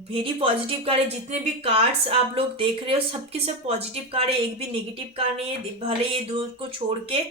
वेरी पॉजिटिव कार्ड है। जितने भी कार्ड्स आप लोग देख रहे हो, सबके सब पॉजिटिव कार्ड है, एक भी नेगेटिव कार्ड नहीं है, भले ये दो को छोड़ के।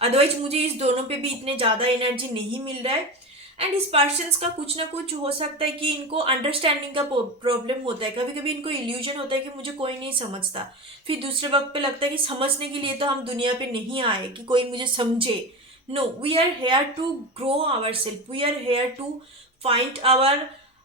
अदरवाइज मुझे इस दोनों पे भी इतने ज़्यादा एनर्जी नहीं मिल रहा है। एंड इस पर्सन्स का कुछ ना कुछ हो सकता है कि इनको अंडरस्टैंडिंग का प्रॉब्लम होता है। कभी कभी इनको इल्यूजन होता है कि मुझे कोई नहीं समझता, फिर दूसरे वक्त पे लगता है कि समझने के लिए तो हम दुनिया पे नहीं आए कि कोई मुझे समझे। No, we are here to grow ourselves. We are here to find our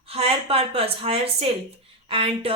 higher purpose, higher self, and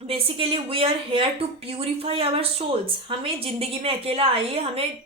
basically we are here to purify our souls. हमें जिंदगी में अकेला आइए, हमें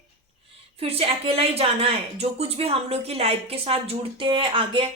फिर से अकेला ही जाना है। जो कुछ भी हम लोग की लाइफ के साथ जुड़ते हैं, आगे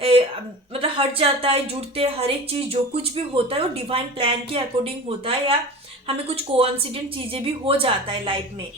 मतलब हट जाता है, जुड़ते हैं, हर एक चीज़ जो कुछ भी होता है वो डिवाइन प्लान के अकॉर्डिंग होता है, या हमें कुछ कोइंसिडेंट चीज़ें भी हो जाता है लाइफ में।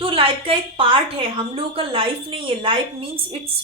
तो लाइफ का एक पार्ट है, हम लोगों का लाइफ नहीं है। Life means it's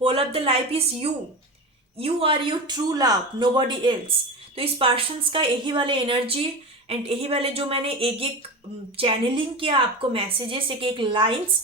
whole of the life is you are your true love, nobody else. तो इस पर्सन्स का यही वाले एनर्जी एंड यही वाले जो मैंने एक एक चैनलिंग किया आपको मैसेजेस, एक एक लाइन्स,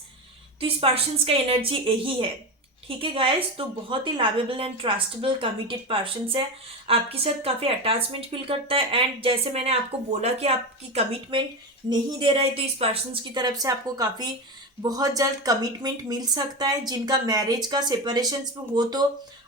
तो इस पर्सन्स का एनर्जी यही है, ठीक है गाइस। तो बहुत ही lovable and trustable committed persons है, आपके साथ काफ़ी अटैचमेंट फील करता है। एंड जैसे मैंने आपको बोला कि आपकी कमिटमेंट नहीं दे रहा है, तो इस पर्सन्स की तरफ से आपको काफ़ी बहुत जल्द कमिटमेंट मिल सकता है। जिनका मैरिज का सेपरेशन हो, तो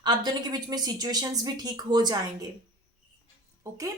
आप दोनों के बीच में सिचुएशंस भी ठीक हो जाएंगे, okay.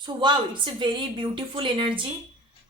So wow, it's a very beautiful energy.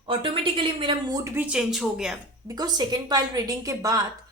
Automatically मेरा मूड भी चेंज हो गया, बिकॉज सेकेंड पाइल रीडिंग के बाद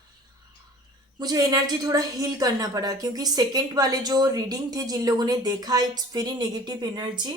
मुझे एनर्जी थोड़ा हील करना पड़ा, क्योंकि सेकेंड वाले जो रीडिंग थे, जिन लोगों ने देखा, it's very negative energy.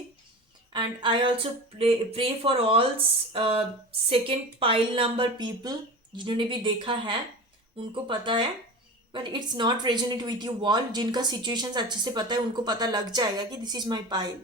And I also pray for all second pile number people, जिन्होंने भी देखा है उनको पता है, but it's not resonate with you all. जिनका सिचुएशंस अच्छे से पता है उनको पता लग जाएगा कि this is my pile,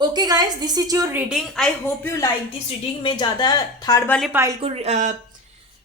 okay guys, this is your reading. I hope you like this reading. में ज़्यादा थर्ड वाले पाइल को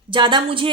ज़्यादा मुझे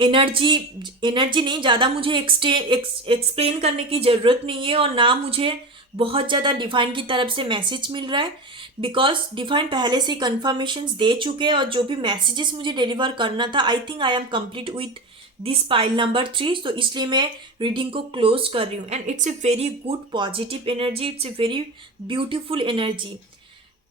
एनर्जी नहीं, ज़्यादा मुझे एक्सप्लेन करने की ज़रूरत नहीं है, और ना मुझे बहुत ज़्यादा डिवाइन की तरफ से मैसेज मिल रहा है, बिकॉज डिवाइन पहले से कंफर्मेशंस दे चुके हैं, और जो भी मैसेजेस मुझे डिलीवर करना था, I think I am complete with this pile number 3, तो इसलिए मैं रीडिंग को क्लोज कर रही हूँ. And it's a very good positive energy, it's a very beautiful energy.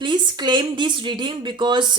Please claim this reading because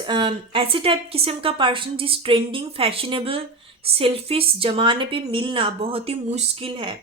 ऐसे टाइप किस्म का पर्सन जिस ट्रेंडिंग फैशनेबल सेल्फिश जमाने पे मिलना बहुत ही मुश्किल है.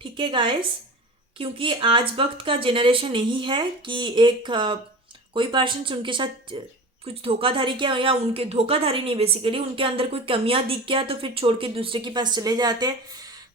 ठीक है गाइस, क्योंकि आज वक्त का जनरेशन यही है कि एक कोई पर्सन उनके साथ कुछ धोखाधड़ी किया, या उनके धोखाधड़ी नहीं, बेसिकली उनके अंदर कोई कमियां दिख गया तो फिर छोड़ के दूसरे के पास चले जाते हैं.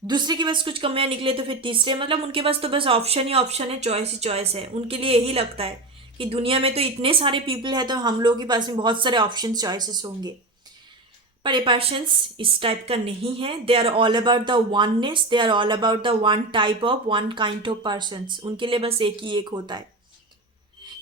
दूसरे के पास कुछ कमियां निकले तो फिर तीसरे, मतलब उनके पास तो बस ऑप्शन ही ऑप्शन है, चॉइस ही चॉइस है. उनके लिए यही लगता है कि दुनिया में तो इतने सारे पीपल है तो हम लोगों के पास में बहुत सारे ऑप्शन चॉइसेस होंगे. पर ये पर्सन्स इस टाइप का नहीं है. They are all about the oneness, they are all about the one type of one kind of persons. उनके लिए बस एक ही एक होता है.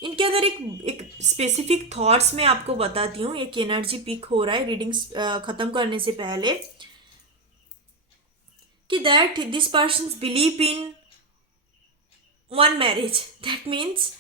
इनके अंदर एक स्पेसिफिक थॉट्स मैं आपको बताती हूँ. एक एनर्जी पिक हो रहा है रीडिंग्स खत्म करने से पहले, कि that this persons believe in one marriage. That means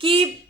कि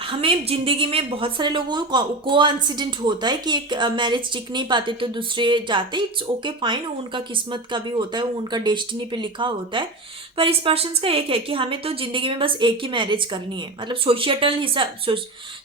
हमें जिंदगी में बहुत सारे लोगों को इंसिडेंट होता है कि एक मैरिज टिक नहीं पाते तो दूसरे जाते. इट्स ओके फाइन, उनका किस्मत का भी होता है, वो उनका डेस्टिनी पे लिखा होता है. पर इस पर्सन्स का एक है कि हमें तो जिंदगी में बस एक ही मैरिज करनी है. मतलब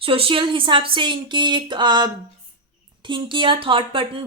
सोशल हिसाब से इनकी एक थिंक या थॉट पैटर्न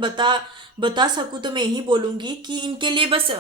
बता सकूँ तो मैं यही बोलूँगी कि इनके लिए बस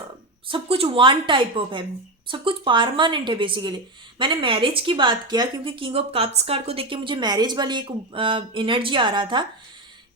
सब कुछ वन टाइप ऑफ है, सब कुछ परमानेंट है. बेसिकली मैंने मैरिज की बात किया क्योंकि किंग ऑफ कप्स कार्ड को देख के मुझे मैरिज वाली एक एनर्जी आ रहा था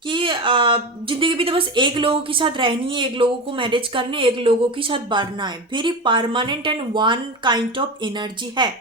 कि जिंदगी भी तो बस एक लोगों के साथ रहनी है, एक लोगों को मैरिज करनी है, एक लोगों के साथ बढ़ना है. Very permanent and one kind of energy है.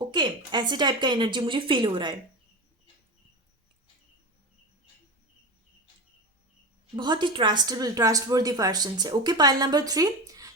ओके, ऐसे टाइप का एनर्जी मुझे फील हो रहा है. बहुत ही ट्रस्टवर्दी पर्सन है. Okay, pile number 3.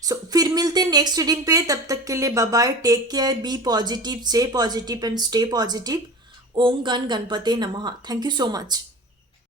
सो फिर मिलते हैं नेक्स्ट रीडिंग पे. तब तक के लिए bye bye, take care, be positive, say positive and stay positive. ओम गण गणपते नमः. Thank you so much.